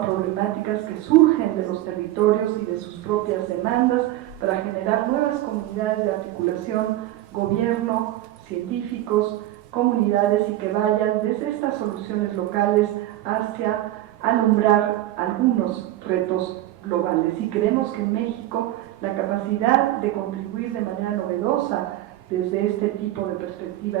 problemáticas que surgen de los territorios y de sus propias demandas para generar nuevas comunidades de articulación, gobierno, científicos, comunidades, y que vayan desde estas soluciones locales hacia alumbrar algunos retos globales. Y creemos que en México la capacidad de contribuir de manera novedosa desde este tipo de perspectiva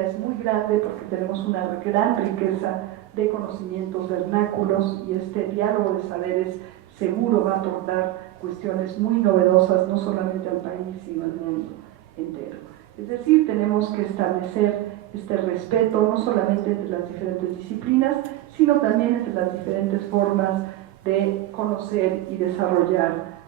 es muy grande, porque tenemos una gran riqueza de conocimientos vernáculos, y este diálogo de saberes seguro va a aportar cuestiones muy novedosas, no solamente al país, sino al mundo entero. Es decir, tenemos que establecer este respeto no solamente entre las diferentes disciplinas, sino también entre las diferentes formas de conocer y desarrollar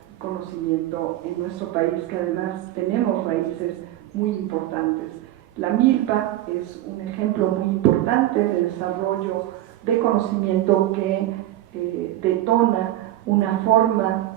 conocimiento en nuestro país, que además tenemos raíces muy importantes. La milpa es un ejemplo muy importante de desarrollo de conocimiento que detona una forma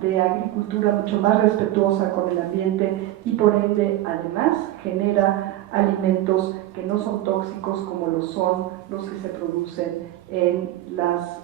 de agricultura mucho más respetuosa con el ambiente, y por ende además genera alimentos que no son tóxicos como lo son los que se producen en las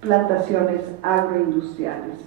plantaciones agroindustriales.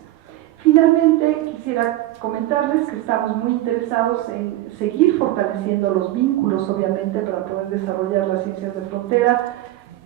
Finalmente, quisiera comentarles que estamos muy interesados en seguir fortaleciendo los vínculos, obviamente, para poder desarrollar las ciencias de frontera.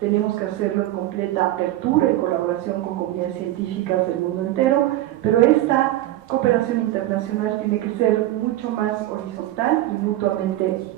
Tenemos que hacerlo en completa apertura y colaboración con comunidades científicas del mundo entero, pero esta cooperación internacional tiene que ser mucho más horizontal y mutuamente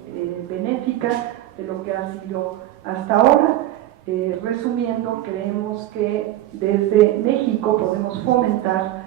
benéfica de lo que ha sido hasta ahora. Resumiendo, creemos que desde México podemos fomentar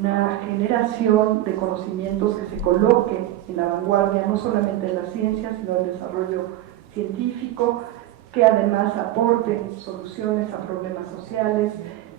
una generación de conocimientos que se coloque en la vanguardia, no solamente en la ciencia, sino en el desarrollo científico, que además aporte soluciones a problemas sociales,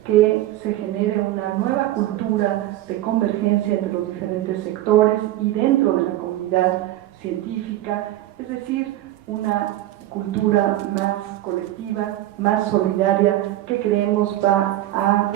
que se genere una nueva cultura de convergencia entre los diferentes sectores y dentro de la comunidad científica, es decir, una cultura más colectiva, más solidaria, que creemos va a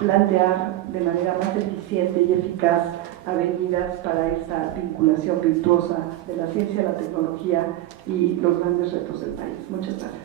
plantear de manera más eficiente y eficaz avenidas para esta vinculación virtuosa de la ciencia, la tecnología y los grandes retos del país. Muchas gracias.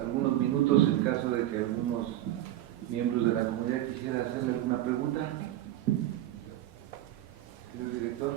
Algunos minutos en caso de que algunos miembros de la comunidad quisieran hacerle alguna pregunta. Señor director.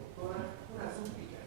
Doctora, una súplica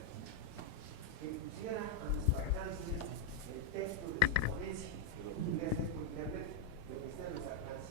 que pusiera a nuestro alcance el texto de su ponencia, que lo pudiera hacer por internet, lo que está a nuestro alcance.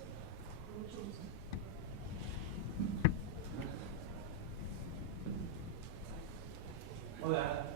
Mucho gusto. Hola,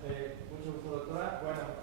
mucho gusto, doctora. Bueno,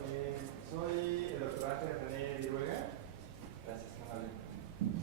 soy el doctor Ángel René Viruega. Gracias, canal.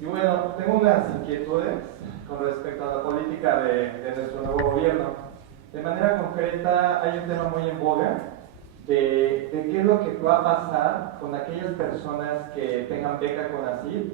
Y bueno, tengo unas inquietudes con respecto a la política de nuestro nuevo gobierno. De manera concreta, hay un tema muy en boga de qué es lo que va a pasar con aquellas personas que tengan beca con CONACYT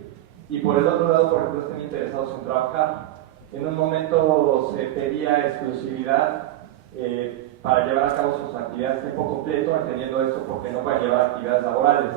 y por el otro lado, por ejemplo, estén interesados en trabajar. En un momento se pedía exclusividad para llevar a cabo sus actividades a tiempo completo, entendiendo esto porque no pueden llevar actividades laborales.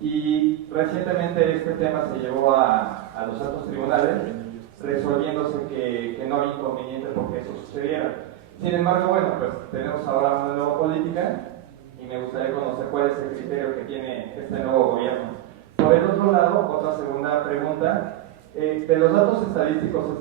Y recientemente este tema se llevó a los altos tribunales, resolviéndose que no había inconveniente porque eso sucediera. Sin embargo, bueno, pues tenemos ahora una nueva política y me gustaría conocer cuál es el criterio que tiene este nuevo gobierno. Por el otro lado, otra segunda pregunta, de los datos estadísticos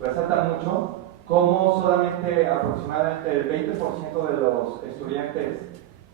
resalta mucho cómo solamente aproximadamente el 20% de los estudiantes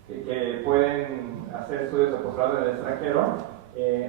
que pueden hacer estudios de posgrado en el extranjero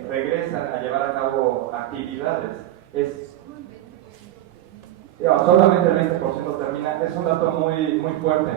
regresan a llevar a cabo actividades. Solamente el 20% termina, es un dato muy fuerte.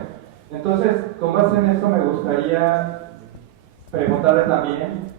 Entonces, con base en esto me gustaría preguntarle también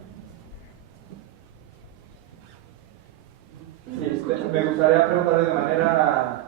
me gustaría preguntarle de manera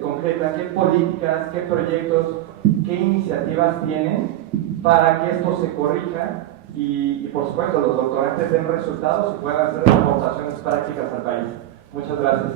concreta qué políticas, qué proyectos, qué iniciativas tienen para que esto se corrija y por supuesto los doctorantes den resultados y puedan hacer aportaciones prácticas al país. Muchas gracias.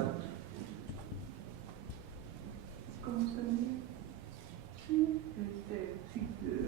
¿Cómo se me... Sí,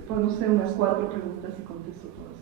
podemos hacer unas 4 preguntas y contesto todas.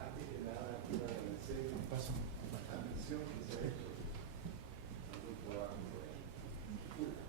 Antes que nada, quiero agradecer la mención que se ha hecho al buen trabajo de Pula.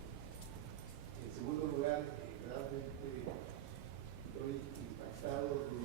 En segundo lugar, realmente estoy impactado de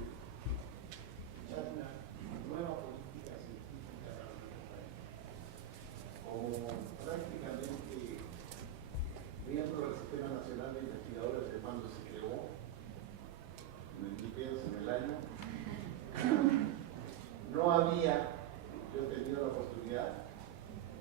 escuchar una nueva política científica para nuestro país. Como prácticamente miembro del Sistema Nacional de Investigadores de cuando se creó, en el IPES en el año, no había, yo he tenido la oportunidad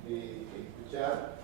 de escuchar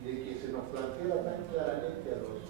y de que se nos planteara tan claramente a los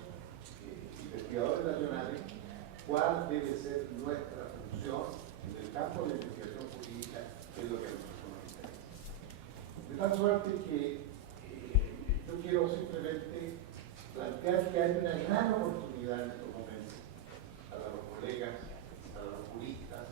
investigadores nacionales cuál debe ser nuestra función en el campo de la investigación jurídica, que es lo que a nosotros nos interesa. De tal suerte que yo quiero simplemente plantear que hay una gran oportunidad en estos momentos para los colegas, para los juristas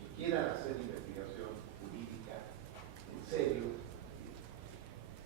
que quieran hacer investigación jurídica en serio,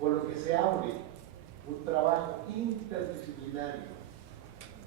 por lo que se abre un trabajo interdisciplinario,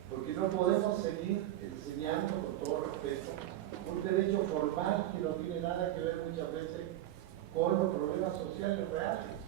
porque no podemos seguir enseñando, con todo respeto, un derecho formal que no tiene nada que ver muchas veces con los problemas sociales reales.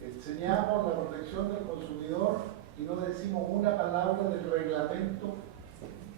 Enseñamos la protección del consumidor y no decimos una palabra del reglamento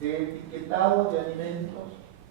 de etiquetado de alimentos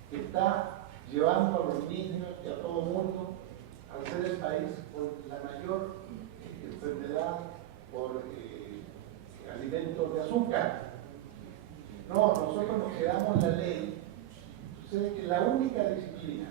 que está llevando a los niños y a todo el mundo al ser el país con la mayor enfermedad por alimentos de azúcar. No, nosotros nos quedamos en la ley. Sucede que la única disciplina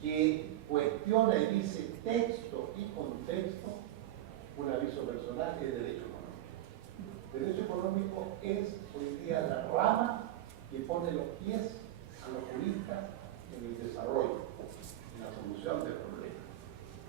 que cuestiona y dice texto y contexto, un aviso personal, es derecho económico. Derecho económico es hoy día la rama que pone los pies a los juristas en el desarrollo, en la solución del problema.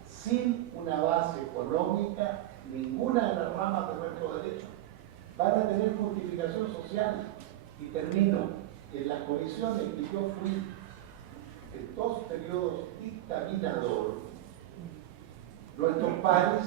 Sin una base económica, ninguna de las ramas de nuestro derecho van a tener justificación social. Y termino, en las comisiones que yo fui en 2 periodos dictaminador, nuestros pares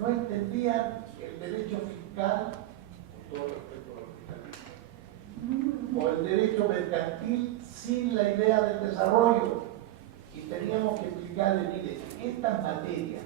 no entendían el derecho fiscal, con todo respeto al fiscalismo, o el derecho mercantil sin la idea del desarrollo. Y teníamos que explicarle, mire, estas materias,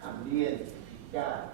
ambiente, fiscal,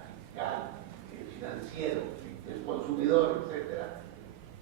financiero, el consumidor, etc.,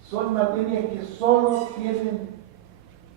son materias que solo tienen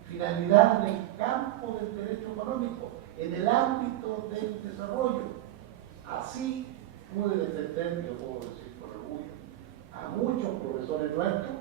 finalidad en el campo del derecho económico, en el ámbito del desarrollo. Así pude defender, yo puedo decir con orgullo, a muchos profesores nuestros,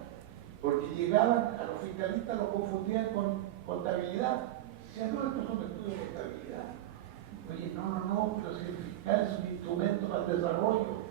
porque llegaban a los fiscalistas, los confundían con contabilidad. Decían, no, estos son estudios de contabilidad. Oye, no, pero si el fiscal es un instrumento para el desarrollo.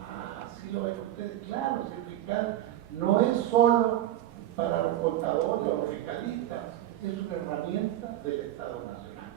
Ah, así lo ven ustedes, claro, si el fiscal no es solo para los contadores o los fiscalistas, es una herramienta del Estado Nacional.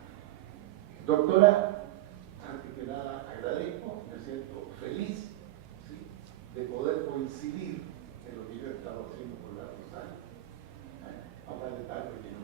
Doctora, antes que nada agradezco, me siento feliz, ¿sí?, de poder coincidir en lo que yo he estado haciendo por largos años. Vamos a detalles que no.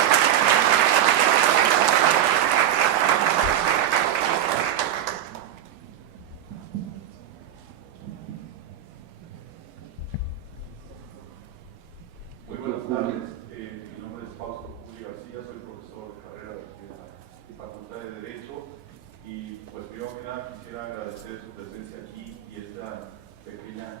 Su presencia aquí y esta pequeña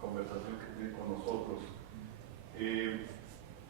conversación que tiene con nosotros.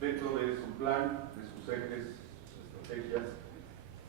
Dentro de su plan, de sus ejes, sus estrategias,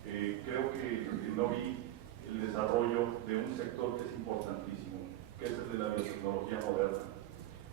creo que no vi el desarrollo de un sector que es importantísimo, que es el de la biotecnología moderna.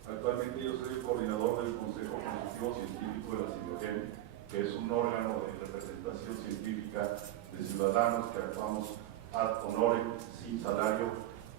Actualmente yo soy el coordinador del Consejo Consultivo Científico de la CIBIOGEN, que es un órgano de representación científica de ciudadanos que actuamos ad honorem, sin salario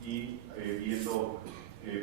y viendo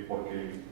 porque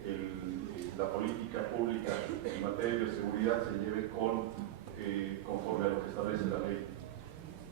la política pública en materia de seguridad se lleve con conforme a lo que establece la ley.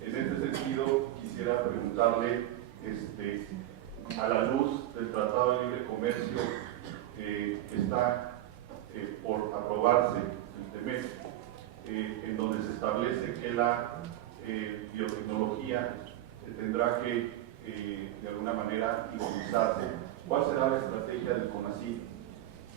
En este sentido, quisiera preguntarle, a la luz del Tratado de Libre Comercio que está por aprobarse el TEMEC, en donde se establece que la biotecnología tendrá que, de alguna manera, impulsarse. ¿Cuál será la estrategia del CONACYT?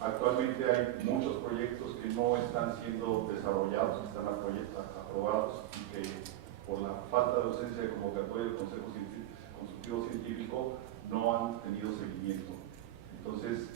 Actualmente hay muchos proyectos que no están siendo desarrollados, que están aprobados y que por la falta de ausencia de convocatoria del Consejo Consultivo Científico no han tenido seguimiento. Entonces,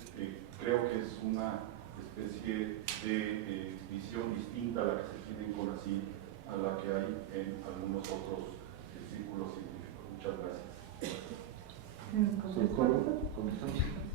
creo que es una especie de visión distinta a la que se tiene en CONACYT a la que hay en algunos otros círculos científicos. Muchas gracias.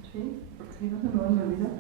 Sí, porque si no se me van a olvidar.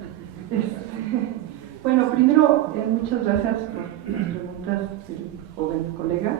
Bueno, primero, muchas gracias por las preguntas del joven colega.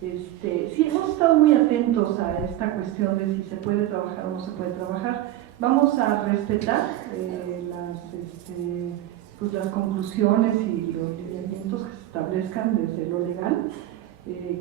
Sí, hemos estado muy atentos a esta cuestión de si se puede trabajar o no se puede trabajar. Vamos a respetar las conclusiones y los lineamientos que se establezcan desde lo legal.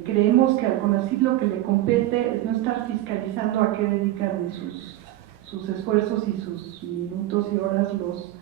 Creemos que al CONACYT lo que le compete es no estar fiscalizando a qué dedican sus esfuerzos y sus minutos y horas los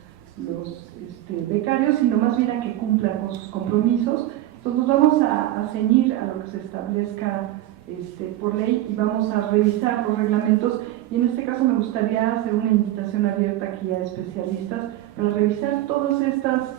becarios, sino más bien a que cumplan con sus compromisos. Entonces nos vamos a ceñir a lo que se establezca por ley y vamos a revisar los reglamentos, y en este caso me gustaría hacer una invitación abierta aquí a especialistas para revisar todas estas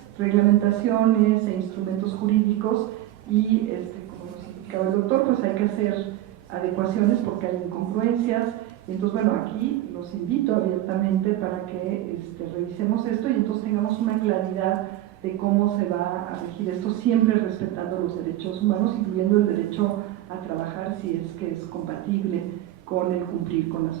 reglamentaciones e instrumentos jurídicos y, como nos indicaba el doctor, pues hay que hacer adecuaciones porque hay incongruencias. Entonces, bueno, aquí los invito abiertamente para que revisemos esto y entonces tengamos una claridad de cómo se va a regir esto, siempre respetando los derechos humanos, incluyendo el derecho a trabajar si es que es compatible con el cumplir con las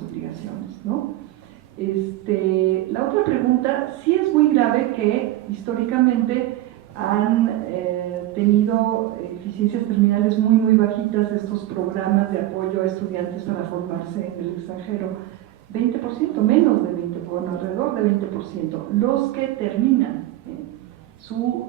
obligaciones, ¿no? La otra pregunta, sí es muy grave que históricamente han tenido eficiencias terminales muy bajitas de estos programas de apoyo a estudiantes para formarse en el extranjero. 20%, menos de 20%, bueno, alrededor de 20%, los que terminan,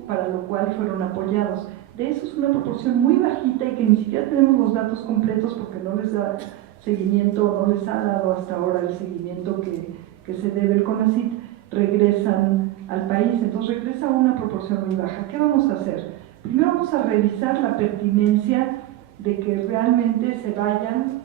para lo cual fueron apoyados. De eso es una proporción muy bajita y que ni siquiera tenemos los datos completos porque no les da seguimiento, no les ha dado hasta ahora el seguimiento que se debe. El CONACYT regresan al país, entonces regresa a una proporción muy baja. ¿Qué vamos a hacer? Primero vamos a revisar la pertinencia de que realmente se vayan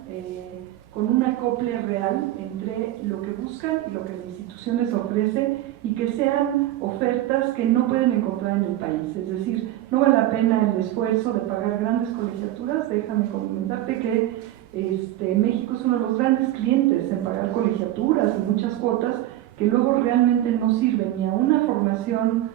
con un acople real entre lo que buscan y lo que la institución les ofrece, y que sean ofertas que no pueden encontrar en el país. Es decir, no vale la pena el esfuerzo de pagar grandes colegiaturas. Déjame comentarte que México es uno de los grandes clientes en pagar colegiaturas y muchas cuotas que luego realmente no sirven ni a una formación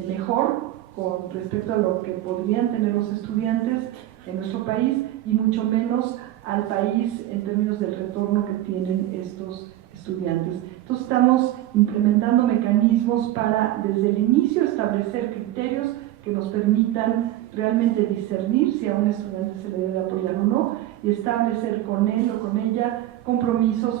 mejor con respecto a lo que podrían tener los estudiantes en nuestro país, y mucho menos al país en términos del retorno que tienen estos estudiantes. Entonces estamos implementando mecanismos para desde el inicio establecer criterios que nos permitan realmente discernir si a un estudiante se le debe apoyar o no, y establecer con él o con ella compromisos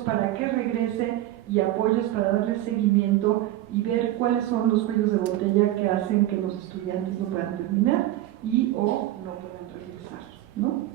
para que regrese y apoyos para darle seguimiento y ver cuáles son los cuellos de botella que hacen que los estudiantes no puedan terminar y o no puedan regresar, ¿no?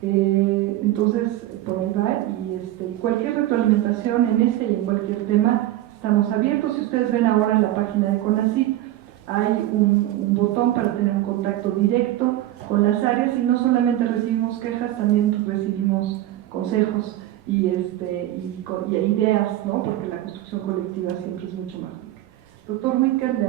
Entonces, por ahí va, y cualquier retroalimentación en este y en cualquier tema estamos abiertos. Si ustedes ven ahora en la página de CONACYT, hay un botón para tener un contacto directo con las áreas, y no solamente recibimos quejas, también recibimos consejos y ideas, ¿no? Porque la construcción colectiva siempre es mucho más rica. Doctor Wicker, le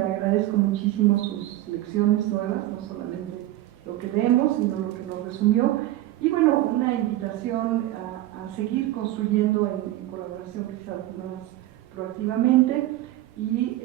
agradezco muchísimo sus lecciones nuevas, no solamente lo que leemos, sino lo que nos resumió. Y bueno, una invitación a seguir construyendo en colaboración quizás más proactivamente, y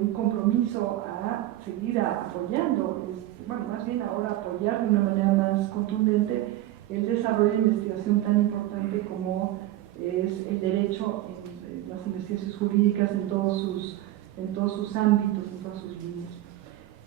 un compromiso a seguir apoyando, bueno, más bien ahora apoyar de una manera más contundente el desarrollo de investigación tan importante como es el derecho en las investigaciones jurídicas en todos sus ámbitos, en todas sus líneas.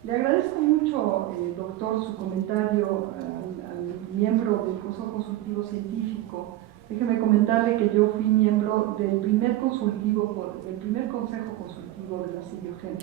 Le agradezco mucho, doctor, su comentario al miembro del Consejo Consultivo Científico. Déjeme comentarle que yo fui miembro del primer Consejo Consultivo de la CIBIOGEN.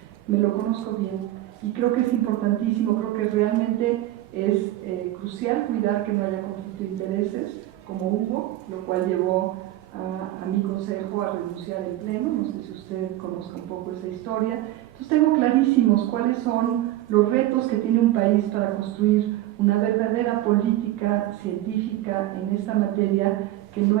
Me lo conozco bien. y creo que es importantísimo, creo que realmente es crucial cuidar que no haya conflicto de intereses, como hubo, lo cual llevó a mi consejo a renunciar en pleno. No sé si usted conozca un poco esa historia. Entonces tengo clarísimos cuáles son los retos que tiene un país para construir una verdadera política científica en esta materia que no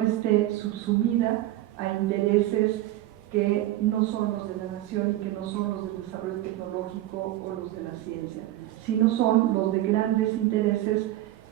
esté subsumida a intereses que no son los de la nación y que no son los del desarrollo tecnológico o los de la ciencia, sino son los de grandes intereses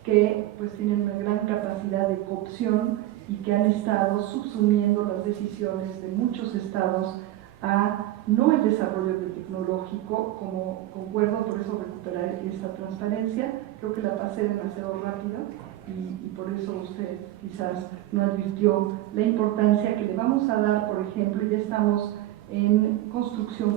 que pues tienen una gran capacidad de coopción y que han estado subsumiendo las decisiones de muchos estados a no el desarrollo tecnológico, como concuerdo, por eso recuperar esta transparencia. Creo que la pasé demasiado rápido y por eso usted quizás no advirtió la importancia que le vamos a dar. Por ejemplo, ya estamos en construcción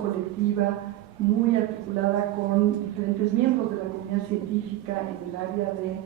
colectiva muy articulada con diferentes miembros de la comunidad científica en el área de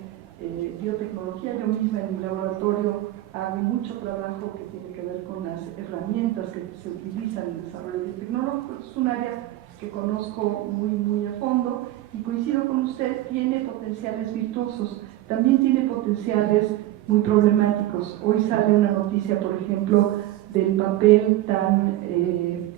biotecnología. Yo misma en mi laboratorio hago mucho trabajo que tiene que ver con las herramientas que se utilizan en el desarrollo biotecnológico. Es un área que conozco muy a fondo y coincido con usted, tiene potenciales virtuosos, también tiene potenciales muy problemáticos. Hoy sale una noticia, por ejemplo, del papel tan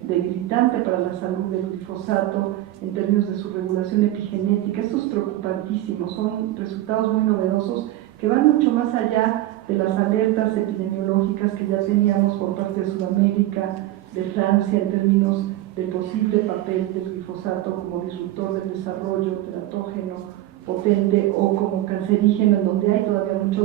debilitante para la salud del glifosato en términos de su regulación epigenética. Esto es preocupantísimo, son resultados muy novedosos que van mucho más allá de las alertas epidemiológicas que ya teníamos por parte de Sudamérica, de Francia, en términos del posible papel del glifosato como disruptor del desarrollo teratógeno potente o como cancerígeno, en donde hay todavía mucho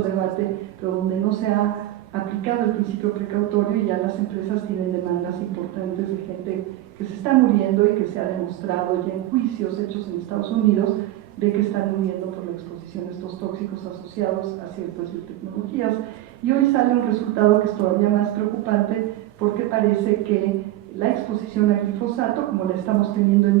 debate, pero donde no se ha aplicado el principio precautorio y ya las empresas tienen demandas importantes de gente que se está muriendo y que se ha demostrado ya en juicios hechos en Estados Unidos de que están muriendo por la exposición de estos tóxicos asociados a ciertas biotecnologías. Y hoy sale un resultado que es todavía más preocupante porque parece que la exposición al glifosato, como la estamos teniendo en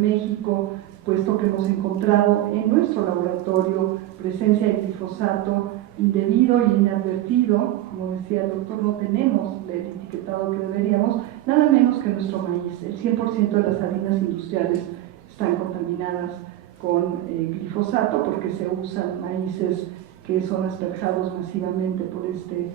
México, puesto que hemos encontrado en nuestro laboratorio presencia de glifosato indebido y inadvertido, como decía el doctor, no tenemos el etiquetado que deberíamos, nada menos que nuestro maíz. El 100% de las harinas industriales están contaminadas con glifosato porque se usan maíces que son asperjados masivamente por este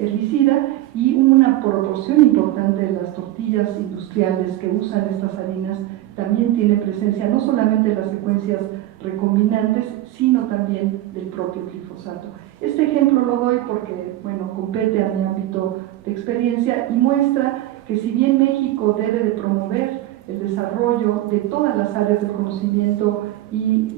herbicida, y una proporción importante de las tortillas industriales que usan estas harinas también tiene presencia no solamente de las secuencias recombinantes, sino también del propio glifosato. Este ejemplo lo doy porque, bueno, compete a mi ámbito de experiencia y muestra que si bien México debe de promover el desarrollo de todas las áreas del conocimiento y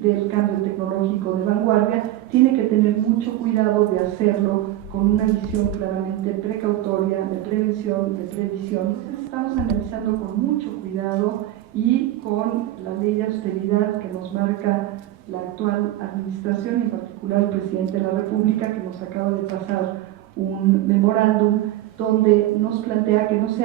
del cambio tecnológico de vanguardia, tiene que tener mucho cuidado de hacerlo con una visión claramente precautoria, de prevención, de previsión. Entonces estamos analizando con mucho cuidado y con la ley de austeridad que nos marca la actual administración, en particular el presidente de la República, que nos acaba de pasar un memorándum donde nos plantea que no se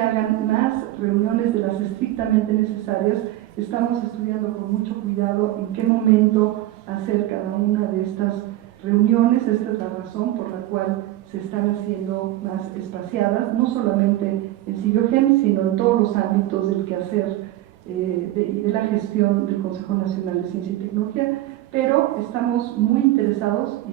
hagan más reuniones de las estrictamente necesarias. Estamos estudiando con mucho cuidado en qué momento hacer cada una de estas reuniones. Esta es la razón por la cual se están haciendo más espaciadas, no solamente en CIBIOGEM, sino en todos los ámbitos del quehacer de la gestión del Consejo Nacional de Ciencia y Tecnología, pero estamos muy interesados y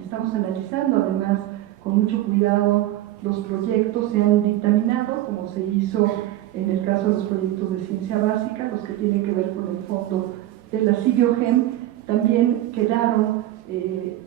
estamos analizando además con mucho cuidado los proyectos. Se han dictaminado, como se hizo en el caso de los proyectos de ciencia básica, los que tienen que ver con el fondo de la CIBIOGEM. También quedaron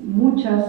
muchas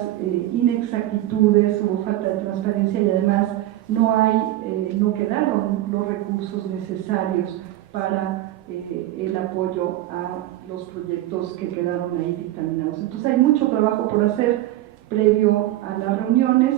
inexactitudes, hubo falta de transparencia y además no quedaron los recursos necesarios para el apoyo a los proyectos que quedaron ahí dictaminados. Entonces hay mucho trabajo por hacer previo a las reuniones.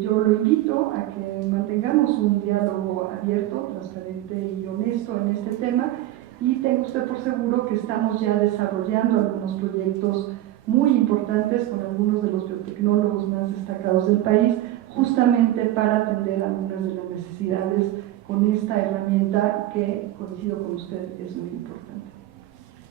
Yo lo invito a que mantengamos un diálogo abierto, transparente y honesto en este tema, y tenga usted por seguro que estamos ya desarrollando algunos proyectos muy importantes con algunos de los biotecnólogos más destacados del país, justamente para atender algunas de las necesidades con esta herramienta que, coincido con usted, es muy importante.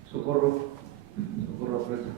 Socorro Fresa.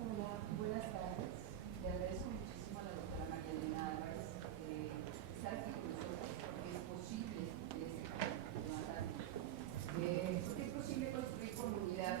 Hola, buenas tardes. Le agradezco muchísimo a la doctora María Elena Álvarez estar aquí con nosotros, porque es posible en este tema tan porque es posible construir comunidad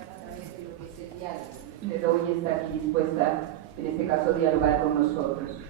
usted hoy está aquí dispuesta, en este caso, a dialogar con nosotros.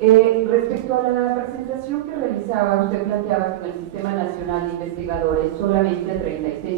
Respecto a la presentación que realizaba, usted planteaba que en el Sistema Nacional de Investigadores solamente el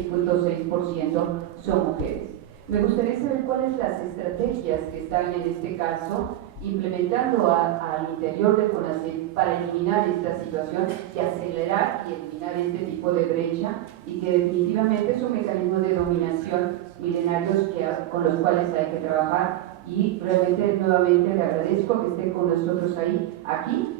36.6% son mujeres. Me gustaría saber cuáles las estrategias que están en este caso implementando al interior del CONACYT para eliminar esta situación y acelerar y eliminar este tipo de brecha, y que definitivamente es un mecanismo de dominación milenarios con los cuales hay que trabajar. Y realmente nuevamente le agradezco que esté con nosotros aquí,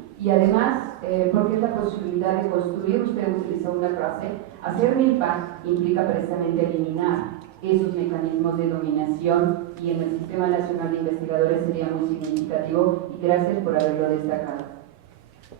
y además porque es la posibilidad de construir. Usted utilizó una frase, hacer milpa implica precisamente eliminar esos mecanismos de dominación, y en el Sistema Nacional de Investigadores sería muy significativo, y gracias por haberlo destacado.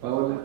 Paola.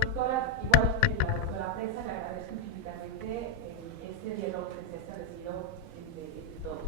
Doctora, igual que la doctora Fresa, le agradezco infinitamente este diálogo que se ha establecido entre todos.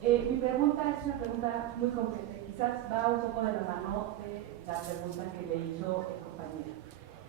Mi pregunta es una pregunta muy concreta, quizás va un poco de la mano de la pregunta que le hizo el compañero,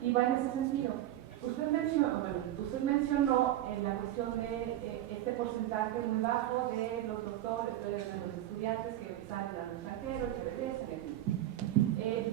y va en ese sentido. Usted mencionó en la cuestión de este porcentaje muy bajo de los doctores, de los estudiantes que salen al extranjero, que regresan, en fin.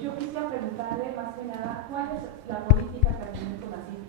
Yo quisiera preguntarle más que nada cuál es la política que tiene CONACYT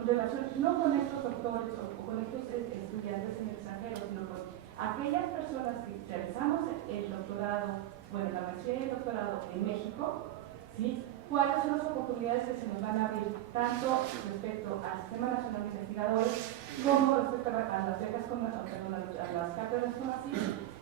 en relación no con estos doctores o con estos estudiantes en el extranjero, sino con aquellas personas que realizamos el doctorado, bueno, la maestría y el doctorado en México, ¿sí? ¿Cuáles son las oportunidades que se nos van a abrir, tanto respecto al Sistema Nacional de Investigadores como respecto a las becas, a las cátedras CONACYT?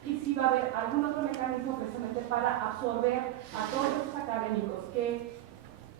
Y si va a haber algún otro mecanismo precisamente para absorber a todos los académicos que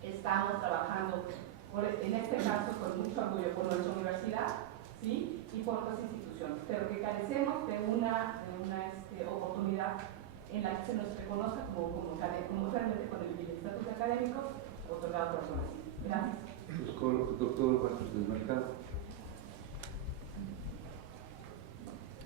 estamos trabajando, en este caso con mucho orgullo, por nuestra universidad, ¿sí? Y por otras instituciones, pero que carecemos de una oportunidad en la que se nos reconozca como realmente con el estatus académico otorgado por CONACYT. Gracias. Doctor Vázquez del Mercado.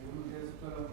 Buenos días, doctora.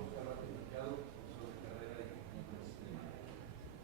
Oscar Vázquez del Mercado, profesor de carrera y ingeniero del sistema.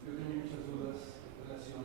Yo tengo muchas dudas en relación.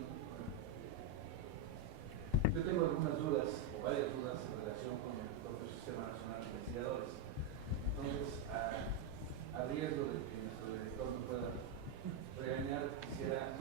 Yo tengo algunas dudas, o varias dudas, en relación con el propio Sistema Nacional de Investigadores. Entonces, a riesgo de que nuestro director me pueda regañar, quisiera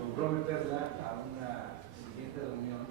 comprometerla a una siguiente reunión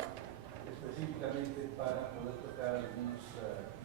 específicamente para poder tocar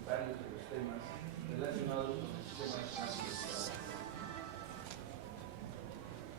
varios de los temas relacionados con el Sistema Nacional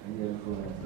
de Investigadores.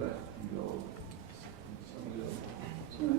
Soy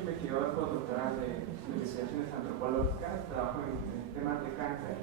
investigador postdoctoral de investigaciones antropológicas, trabajo en temas de cáncer.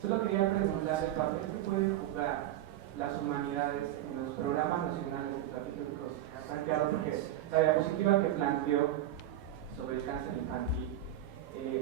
Solo quería preguntar el papel que pueden jugar las humanidades en los programas nacionales estratégicos que han planteado, porque la diapositiva que planteó sobre el cáncer infantil,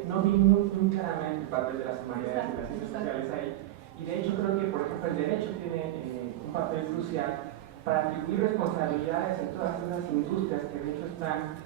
no vi muy claramente el papel de las humanidades y las ciencias sociales ahí. Y de hecho creo que, por ejemplo, el derecho tiene un papel crucial para atribuir responsabilidades en todas esas industrias que de hecho están,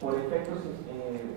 por efectos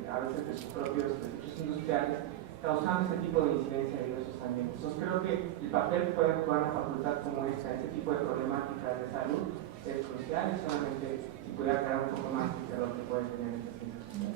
a veces de sus propios derechos industriales, causando este tipo de incidencia en diversos ambientes. Entonces creo que el papel que puede jugar una facultad como esta, este tipo de problemáticas de salud, es crucial, y solamente si pudiera aclarar un poco más de lo que puede tener esta ciencia social.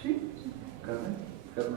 Sí. Carmen, Carmen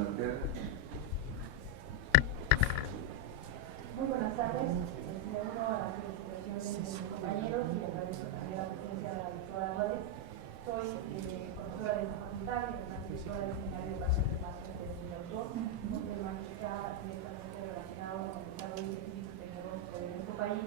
Arteaga. Muy buenas tardes. Me uno a las felicitaciones de mis compañeros y agradezco también la presencia de la doctora Álvarez. Soy profesora de esta facultad y además directora del seminario de pacientes más de autor, un tema que está directamente relacionado con el desarrollo científico y tecnológico de nuestro país.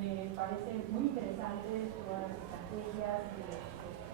Me parece muy interesante todas las estrategias de los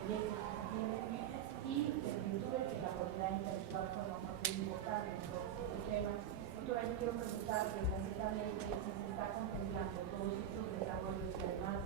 proyectos que se tienen, y en virtud de que la comunidad intelectual forma un papel importante en todos estos temas. Doctora, yo quiero preguntarle concretamente si se está contemplando todos estos desarrollos y además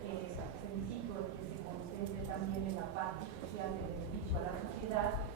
felicito que se concentre también en la parte social de beneficio a la sociedad.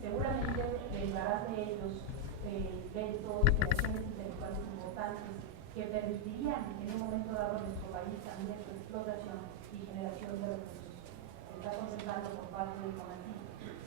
Seguramente derivarán de ellos eventos, creaciones intelectuales importantes que permitirían en un momento dado en nuestro país también su explotación y generación de recursos. Se está contemplando por parte del CONACYT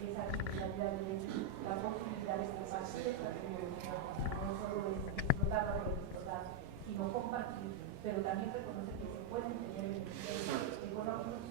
esa responsabilidad de la posibilidad de compartir esta tecnología, no solo es explotarla por explotar, sino compartir, pero también reconocer que se pueden tener beneficios económicos,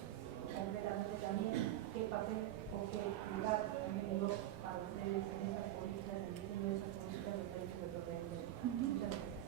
concretamente también qué papel o qué lugar han tenido para ustedes en esas políticas, en el diseño de esas políticas de derechos de propiedad intelectual. Muchas gracias.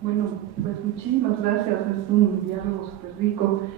Bueno, pues muchísimas gracias, es un diálogo súper rico.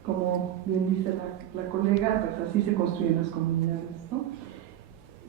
Como bien dice la colega, pues así se construyen las comunidades, ¿no?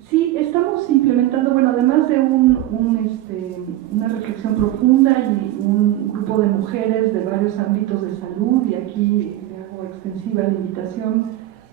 Sí, estamos implementando, bueno, además de una reflexión profunda y un grupo de mujeres de varios ámbitos de salud, y aquí le hago extensiva la invitación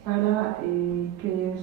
para que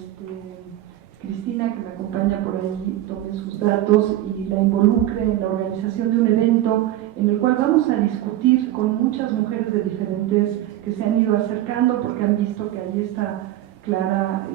Cristina, que me acompaña por ahí, tome sus datos y la involucre en la organización de un evento en el cual vamos a discutir con muchas mujeres de diferentes que se han ido acercando porque han visto que ahí está clara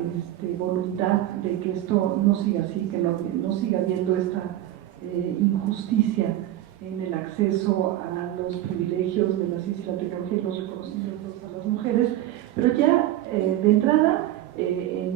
voluntad de que esto no siga así, que no siga habiendo esta injusticia en el acceso a los privilegios de la ciencia y la tecnología y los reconocimientos a las mujeres. Pero ya de entrada,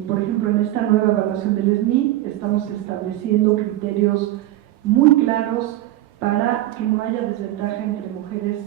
por ejemplo, en esta nueva evaluación del SNI estamos estableciendo criterios muy claros para que no haya desventaja entre mujeres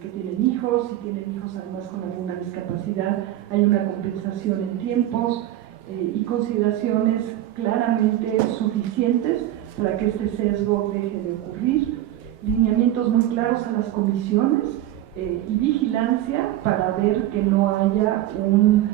que tienen hijos, si tienen hijos además con alguna discapacidad, hay una compensación en tiempos y consideraciones claramente suficientes para que este sesgo deje de ocurrir, lineamientos muy claros a las comisiones y vigilancia para ver que no haya un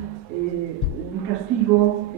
castigo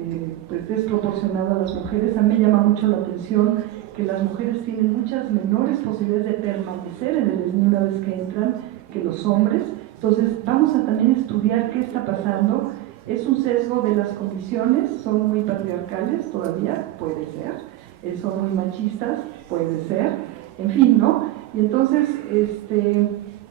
pues desproporcionado a las mujeres. A mí me llama mucho la atención que las mujeres tienen muchas menores posibilidades de permanecer en el SNI una vez que entran que los hombres. Entonces vamos a también estudiar qué está pasando. Es un sesgo de las comisiones, son muy patriarcales todavía, puede ser, son muy machistas, puede ser, en fin, ¿no? Y entonces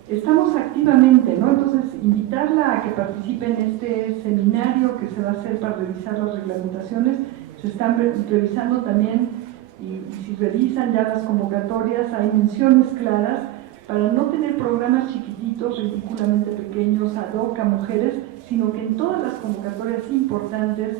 estamos activamente, ¿no? Entonces invitarla a que participe en este seminario que se va a hacer para revisar las reglamentaciones. Se están revisando también, y si revisan ya las convocatorias, hay menciones claras para no tener programas chiquititos, ridículamente pequeños, ad hoc a mujeres, sino que en todas las convocatorias importantes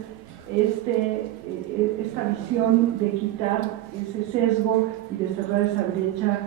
esta visión de quitar ese sesgo y de cerrar esa brecha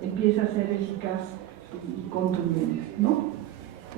empieza a ser eficaz y contundente, ¿no?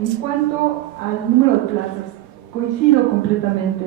En cuanto al número de plazas, coincido completamente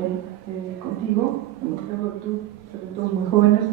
contigo, como tú, sobre todo muy jóvenes.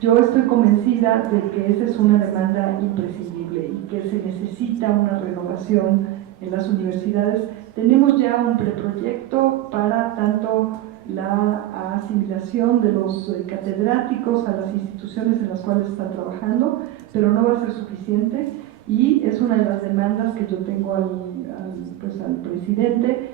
Yo estoy convencida de que esa es una demanda imprescindible y que se necesita una renovación en las universidades. Tenemos ya un preproyecto para tanto la asimilación de los catedráticos a las instituciones en las cuales están trabajando, pero no va a ser suficiente y es una de las demandas que yo tengo al presidente,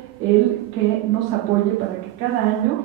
el que nos apoye para que cada año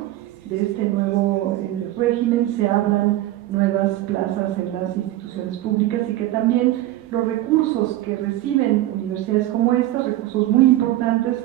de este nuevo régimen se abran nuevas plazas en las instituciones públicas y que también los recursos que reciben universidades como estas, recursos muy importantes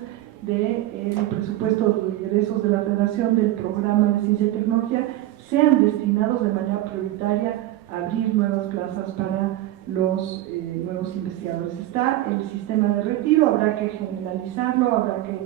del presupuesto de egresos de la Federación del Programa de Ciencia y Tecnología, sean destinados de manera prioritaria a abrir nuevas plazas para los nuevos investigadores. Está el sistema de retiro, habrá que generalizarlo, habrá que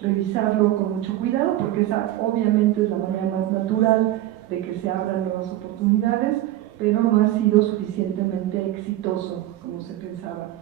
revisarlo con mucho cuidado, porque esa obviamente es la manera más natural de que se abran nuevas oportunidades, pero no ha sido suficientemente exitoso como se pensaba.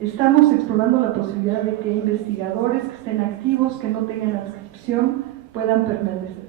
Estamos explorando la posibilidad de que investigadores que estén activos, que no tengan adscripción, puedan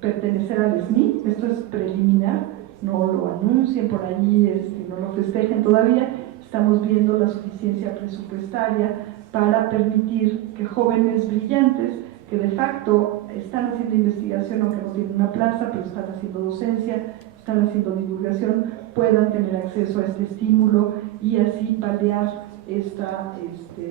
pertenecer al SNI. Esto es preliminar, no lo anuncien por allí, no lo festejen todavía. Estamos viendo la suficiencia presupuestaria para permitir que jóvenes brillantes que de facto están haciendo investigación aunque no tienen una plaza, pero están haciendo docencia, están haciendo divulgación, puedan tener acceso a este estímulo y así paliar esta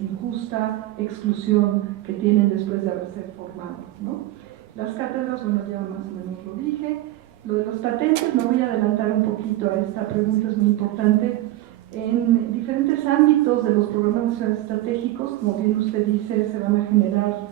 injusta exclusión que tienen después de haberse formado, ¿no? Las cátedras, bueno, ya más o menos lo dije. Lo de los patentes, me voy a adelantar un poquito a esta pregunta, es muy importante. En diferentes ámbitos de los programas nacionales estratégicos, como bien usted dice, se van a generar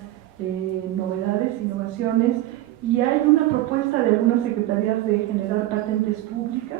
novedades, innovaciones, y hay una propuesta de algunas secretarías de generar patentes públicas.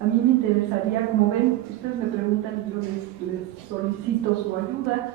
A mí me interesaría, como ven, ustedes me preguntan y yo les solicito su ayuda,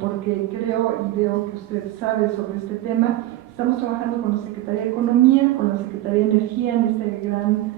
porque creo y veo que usted sabe sobre este tema. Estamos trabajando con la Secretaría de Economía, con la Secretaría de Energía en este gran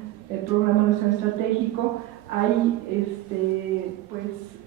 programa nacional estratégico. Hay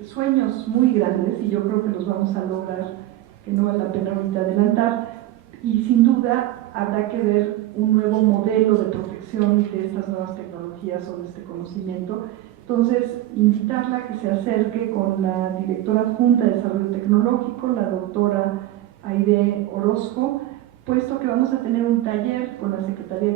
sueños muy grandes y yo creo que los vamos a lograr que no vale la pena ahorita adelantar, y sin duda habrá que ver un nuevo modelo de protección de estas nuevas tecnologías o de este conocimiento. Entonces, invitarla a que se acerque con la directora adjunta de Desarrollo Tecnológico, la doctora Aide Orozco, puesto que vamos a tener un taller con la Secretaría de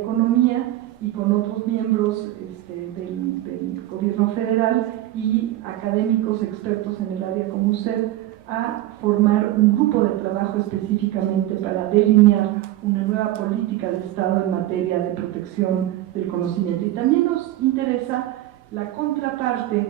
Economía y con otros miembros del gobierno federal y académicos expertos en el área como usted, a formar un grupo de trabajo específicamente para delinear una nueva política de Estado en materia de protección del conocimiento. Y también nos interesa la contraparte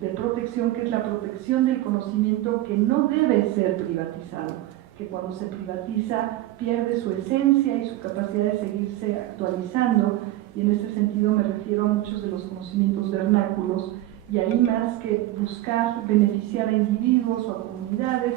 de protección, que es la protección del conocimiento, que no debe ser privatizado, que cuando se privatiza pierde su esencia y su capacidad de seguirse actualizando, y en este sentido me refiero a muchos de los conocimientos vernáculos, y ahí más que buscar beneficiar a individuos o a comunidades,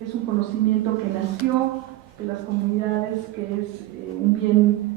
es un conocimiento que nació de las comunidades, que es un bien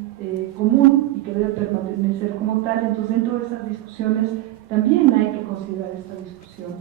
común y que debe permanecer como tal. Entonces, dentro de esas discusiones también hay que considerar esta discusión.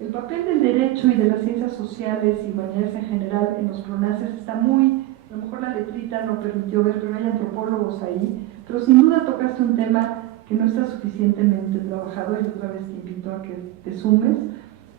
El papel del derecho y de las ciencias sociales y humanidades en general en los PRONACES está muy, a lo mejor la letrita no permitió ver, pero hay antropólogos ahí, pero sin duda tocaste un tema que no está suficientemente trabajado, y otra vez te invito a que te sumes,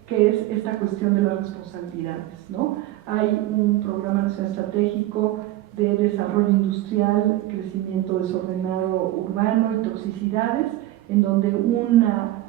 que es esta cuestión de las responsabilidades, ¿no? Hay un programa nacional estratégico de desarrollo industrial, crecimiento desordenado urbano y toxicidades, en donde una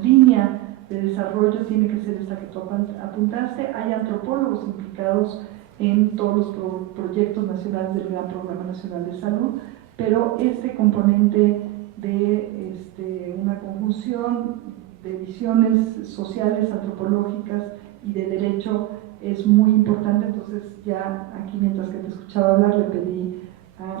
línea de desarrollo tiene que ser esta que tú apuntaste. Hay antropólogos implicados en todos los proyectos nacionales del Gran Programa Nacional de Salud, pero este componente de una conjunción de visiones sociales, antropológicas y de derecho es muy importante. Entonces, ya aquí, mientras que te escuchaba hablar, le pedí a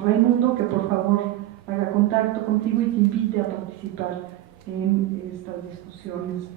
Raimundo que por favor haga contacto contigo y te invite a participar en estas discusiones.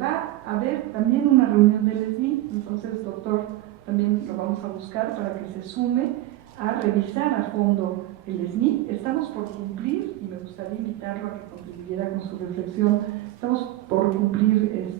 Va a haber también una reunión del SNI, entonces, doctor, también lo vamos a buscar para que se sume a revisar a fondo el SNI. Estamos por cumplir, y me gustaría invitarlo a que contribuyera con su reflexión, estamos por cumplir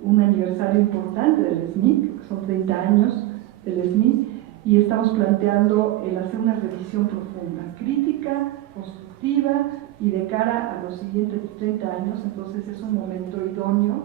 un aniversario importante del SNI, creo que son 30 años del SNI, y estamos planteando el hacer una revisión profunda, crítica, constructiva y de cara a los siguientes 30 años. Entonces es un momento idóneo.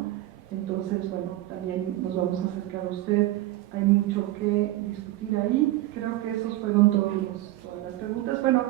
Entonces, bueno, también nos vamos a acercar a usted, hay mucho que discutir ahí. Creo que esos fueron todas las preguntas. Bueno,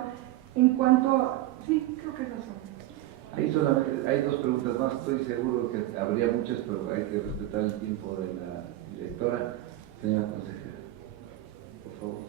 en cuanto sí, creo que esas son. Hay dos preguntas más, estoy seguro que habría muchas, pero hay que respetar el tiempo de la directora. Señora consejera, por favor.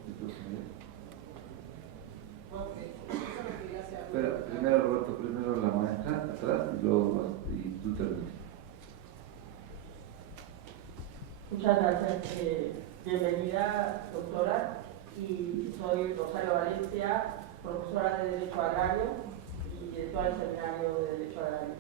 Espera, primero Roberto, primero la maestra, atrás, y luego y tú terminas. Muchas gracias. Bienvenida, doctora. Y soy Rosario Valencia, profesora de Derecho Agrario y directora del Seminario de Derecho Agrario.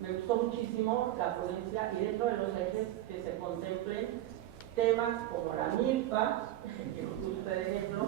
Me gustó muchísimo la ponencia, y dentro de los ejes que se contemplen temas como la milpa, que nos gusta de ejemplo,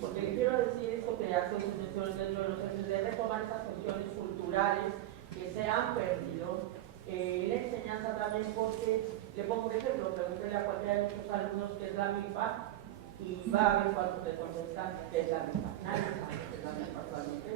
porque quiero decir esto que hace mención dentro de los ejes, de retomar estas cuestiones culturales que se han perdido en la enseñanza también, porque le pongo un ejemplo, pregúntele a cualquiera de nuestros alumnos qué es la milpa y va a ver cuántos te contestan qué es la milpa. Nadie sabe qué es la milpa actualmente.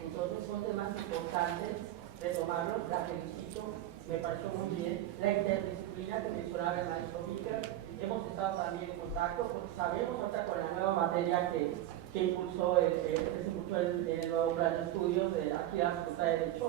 Entonces son temas importantes retomarlos. La felicito, me pareció muy bien. La interdisciplina que mencionaba el maestro Víker, hemos estado también en contacto, porque sabemos ahorita con la nueva materia que se impulsó en el nuevo plan de estudios de aquí a la Facultad de Derecho.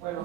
Bueno,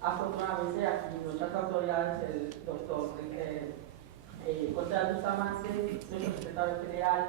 afortunadamente aquí nuestras autoridades, el doctor Contreras Bustamante, nuestro secretario general,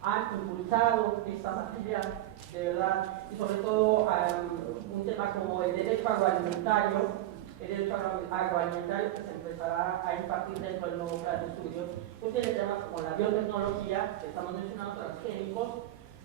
han impulsado esta materia, de verdad, y sobre todo un tema como el derecho agroalimentario, que se empezará a impartir dentro del nuevo plan de estudios, pues tiene temas como la biotecnología, que estamos mencionando, transgénicos,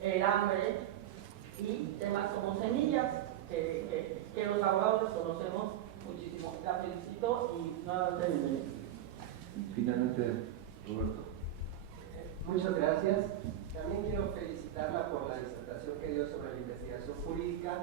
el hambre, y temas como semillas, que los abogados conocemos muchísimo. La felicito y nuevamente bienvenida. Finalmente, Roberto. Muchas gracias. También quiero felicitarla por la disertación que dio sobre la investigación jurídica,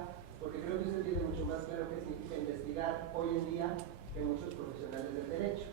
porque creo que usted tiene mucho más claro qué significa investigar hoy en día que muchos profesionales del derecho.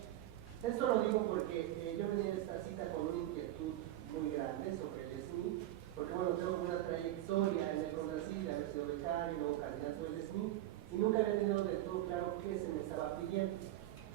Esto lo digo porque yo venía de esta cita con una inquietud muy grande sobre el SNI, porque bueno, tengo una trayectoria en el CONACYT, de haber sido becario, luego candidato del SNI, y nunca había tenido del todo claro qué se me estaba pidiendo.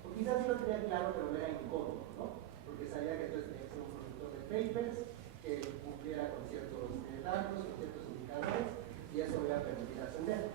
O quizás sí lo tenía claro, pero me era incómodo, ¿no? Porque sabía que entonces tenía que ser un productor de papers, que cumpliera con ciertos datos, con ciertos indicadores, y eso me iba a permitir ascender.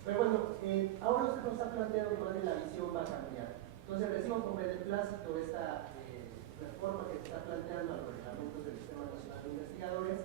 Pero bueno, ahora usted nos ha planteado que la visión va a cambiar. Entonces recibo con beneplácito esta reforma que se está planteando a los reglamentos del Sistema Nacional de Investigadores,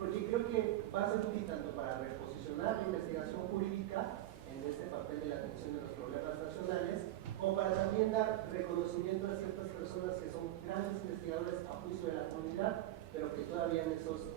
porque creo que va a ser útil tanto para reposicionar la investigación jurídica en este papel de la atención de los problemas nacionales, como para también dar reconocimiento a ciertas personas que son grandes investigadores a juicio de la comunidad, pero que todavía en esos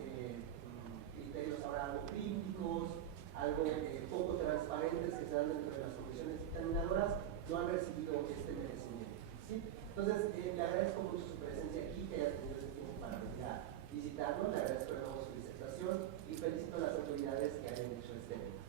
criterios ahora algo críticos, algo poco transparentes que se dan dentro de las comisiones dictaminadoras, no han recibido este merecimiento, ¿sí? Entonces, le agradezco mucho su presencia aquí, que haya tenido ese tiempo para venir a visitarnos, le agradezco de nuevo su disertación y felicito a las autoridades que hayan hecho este evento.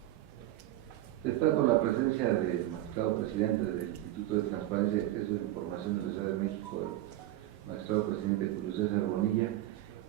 Destaco la presencia del magistrado presidente del Instituto de Transparencia y Acceso a la Información de la Ciudad de México, el magistrado presidente Julio César Bonilla,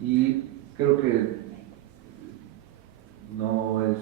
y creo que no es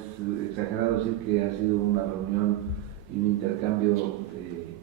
exagerado decir que ha sido una reunión y un intercambio de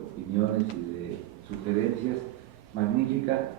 opiniones y de sugerencias magnífica,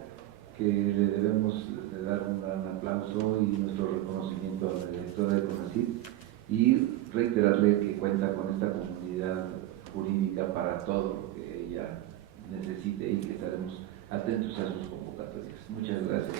que le debemos de dar un gran aplauso y nuestro reconocimiento a la directora de CONACYT, y reiterarle que cuenta con esta comunidad jurídica para todo lo que ella necesite y que estaremos atentos a sus convocatorias. Muchas gracias.